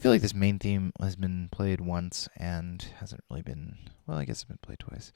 Feel like this main theme has been played once and hasn't really been. Well, I guess it's been played twice.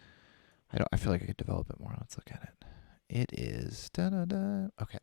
I feel like I could develop it more. Let's look at it. It is da da da. Okay,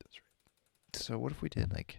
that's right. So what if we did like?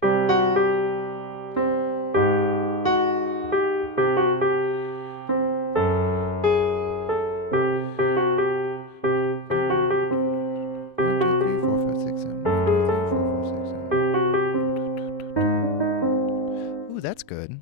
That's good.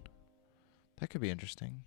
That could be interesting.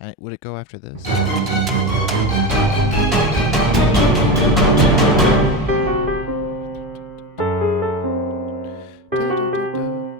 And would it go after this? What did I do?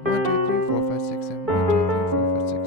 1, 2, 3, 4, 5, 6, 7. 1, 2, 3, 4, 5, 6,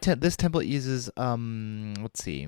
7. This template uses let's see.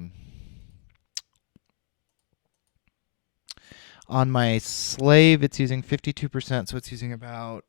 On my slave, it's using 52%, so it's using about...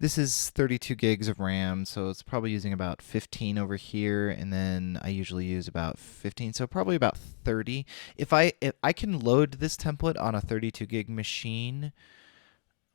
This is 32 gigs of RAM, so it's probably using about 15 over here, and then I usually use about 15, so probably about 30. If I can load this template on a 32 gig machine...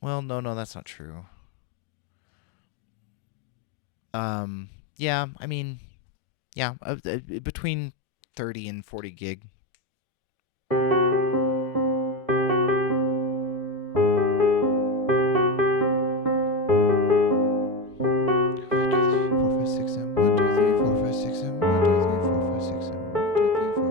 Well, no, that's not true. Yeah, I mean... Yeah, between 30 and 40 gig.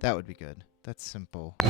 That would be good. That's simple. I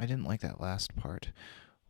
didn't like that last part.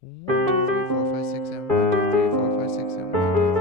1, 2, 3, 4, 5, 6, 7. 1, 2, 3, 4, 5, 6, 7. 1, 2,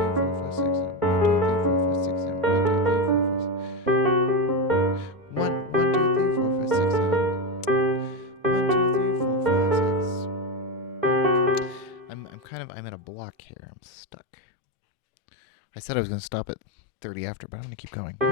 said I was going to stop at 30 after, but I'm going to keep going. 1,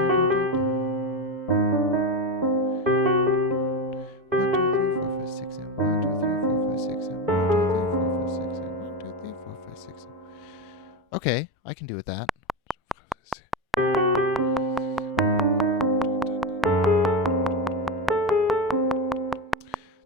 2, 3, 4, 5, 6, 7. 1, 2, 3, 4, 5, 6, 7. 1, 2, 3, 4, 5, 6, 7. Okay, I can do with that.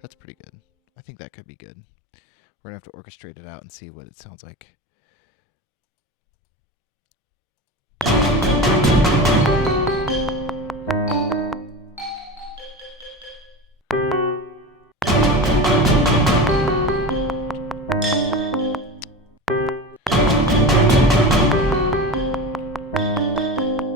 That's pretty good. I think that could be good. We're going to have to orchestrate it out and see what it sounds like.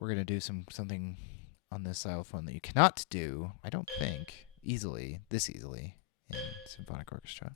We're going to do something on this xylophone that you cannot do, I don't think, this easily in symphonic orchestra.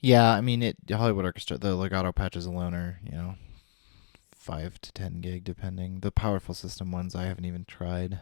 Yeah, I mean, Hollywood Orchestra, the legato patches alone are, 5 to 10 gig, depending. The powerful system ones I haven't even tried.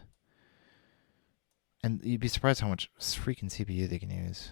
And you'd be surprised how much freaking CPU they can use.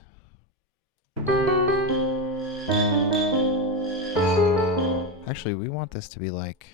Actually, we want this to be like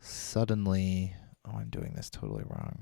suddenly... Oh, I'm doing this totally wrong.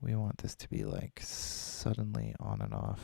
We want this to be like suddenly on and off.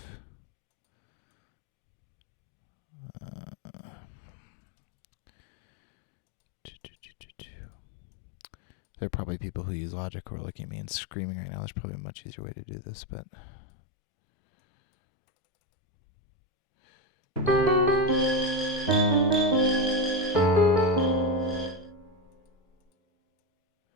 There are probably people who use Logic who are looking at me and screaming right now. There's probably a much easier way to do this, but...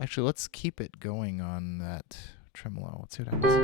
Actually, let's keep it going on that tremolo. Let's see what happens.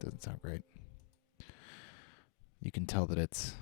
Doesn't sound great. You can tell that it's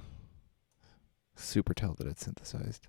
synthesized.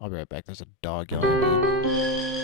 I'll be right back. There's a dog yelling at me.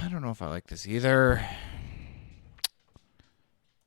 I don't know if I like this either.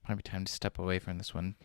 Might be time to step away from this one.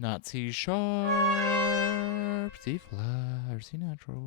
Not C sharp, C flat, C natural.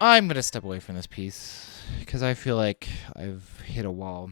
I'm going to step away from this piece because I feel like I've hit a wall.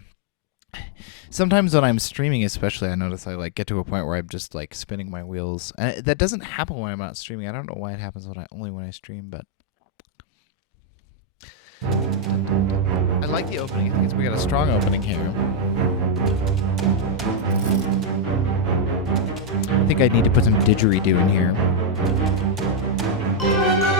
Sometimes when I'm streaming especially, I notice I like get to a point where I'm just like spinning my wheels. And that doesn't happen when I'm not streaming. I don't know why it happens only when I stream, but I like the opening. I think we got a strong opening here. I think I need to put some didgeridoo in here.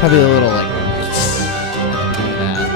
Probably a little like at the beginning of that.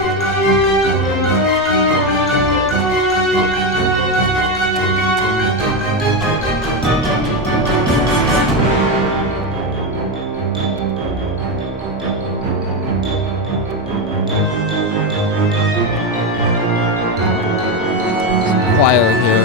choir here.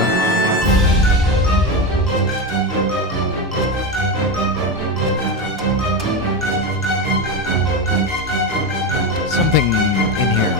Something in here.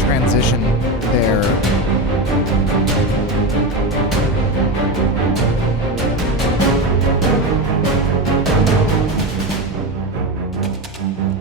Transition there.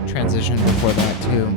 Transition before that too.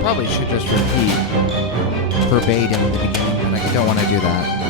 Probably should just repeat verbatim in the beginning, but I don't want to do that.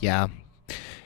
Yeah.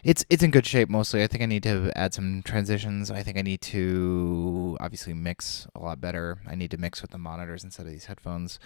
It's in good shape mostly. I think I need to add some transitions. I think I need to obviously mix a lot better. I need to mix with the monitors instead of these headphones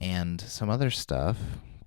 and some other stuff.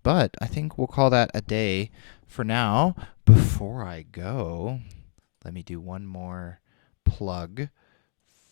But I think we'll call that a day for now. Before I go, let me do one more plug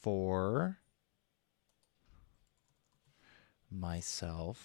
for myself.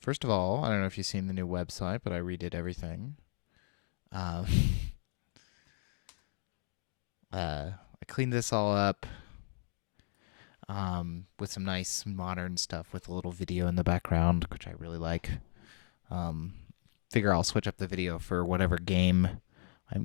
First of all, I don't know if you've seen the new website, but I redid everything. I cleaned this all up with some nice modern stuff with a little video in the background, which I really like. Figure I'll switch up the video for whatever game.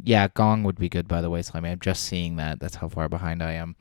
Yeah, Gong would be good, by the way, Slimy. I'm just seeing that. That's how far behind I am.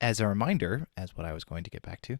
As a reminder, as what I was going to get back to,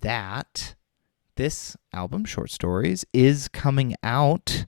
that this album, Short Stories, is coming out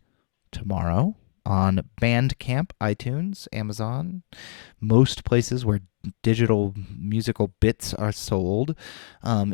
tomorrow on Bandcamp, iTunes, Amazon, most places where digital musical bits are sold.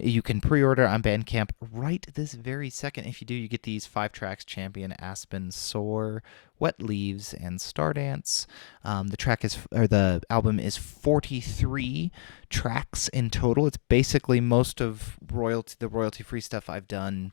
You can pre-order on Bandcamp right this very second. If you do, you get these 5 tracks: Champion, Aspen, Soar, Wet Leaves, and Stardance. The album is 43 tracks in total. It's basically most of the royalty-free stuff I've done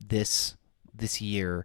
this year.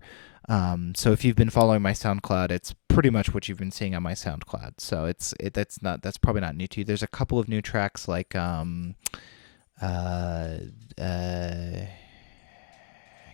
So if you've been following my SoundCloud, it's pretty much what you've been seeing on my SoundCloud. So that's probably not new to you. There's a couple of new tracks like I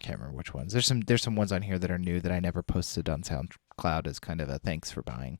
can't remember which ones. There's some ones on here that are new that I never posted on SoundCloud as kind of a thanks for buying.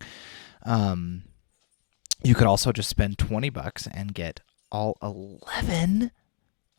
You could also just spend $20 and get all 11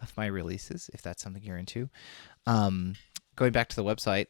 of my releases if that's something you're into. Going back to the website,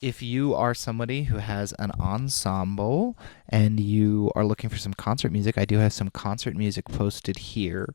if you are somebody who has an ensemble and you are looking for some concert music, I do have some concert music posted here.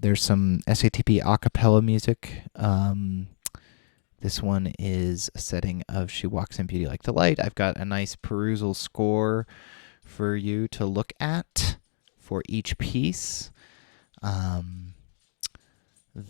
There's some SATP a cappella music. This one is a setting of She Walks in Beauty Like the Light. I've got a nice perusal score for you to look at for each piece.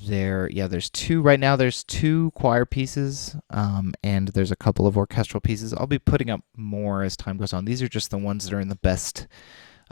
There's two right now. There's 2 choir pieces, and there's a couple of orchestral pieces. I'll be putting up more as time goes on. These are just the ones that are in the best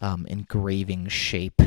engraving shape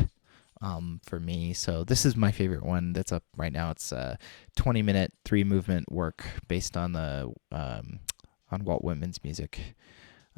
for me. So this is my favorite one that's up right now. It's a 20-minute 3-movement work based on the on Walt Whitman's music.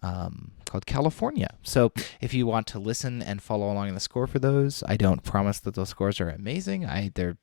Called California. So if you want to listen and follow along in the score for those, I don't promise that those scores are amazing. They're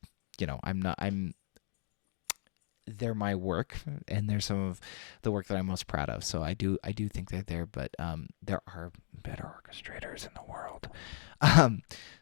my work, and they're some of the work that I'm most proud of. So I do think they're there, but there are better orchestrators in the world.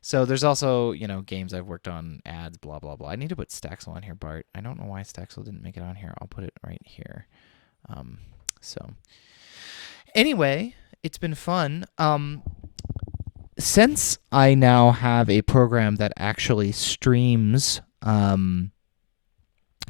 So there's also, games I've worked on, ads, blah, blah, blah. I need to put Staxel on here, Bart. I don't know why Staxel didn't make it on here. I'll put it right here. So anyway, it's been fun. Since I now have a program that actually streams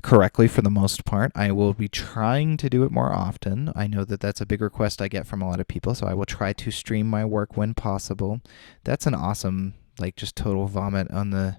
correctly for the most part, I will be trying to do it more often. I know that that's a big request I get from a lot of people, so I will try to stream my work when possible. That's an awesome, just total vomit on the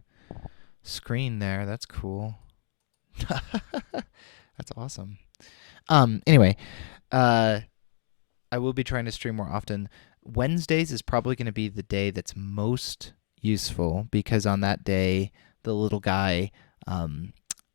screen there. That's cool. That's awesome. Anyway, I will be trying to stream more often. Wednesdays is probably going to be the day that's most useful because on that day, the little guy,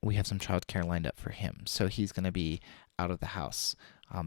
we have some childcare lined up for him. So he's going to be out of the house,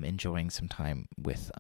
enjoying some time with,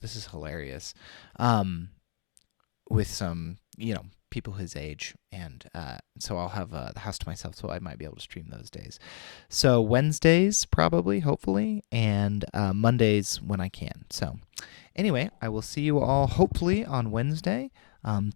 this is hilarious, with some, people his age. And so I'll have the house to myself, so I might be able to stream those days. So Wednesdays, probably, hopefully, and Mondays when I can. So anyway, I will see you all hopefully on Wednesday.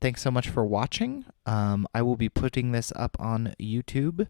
Thanks so much for watching. I will be putting this up on YouTube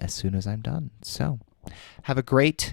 as soon as I'm done. So have a great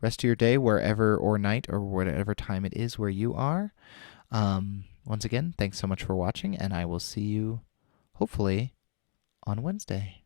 rest of your day wherever or night or whatever time it is where you are. Once again, thanks so much for watching, and I will see you hopefully on Wednesday.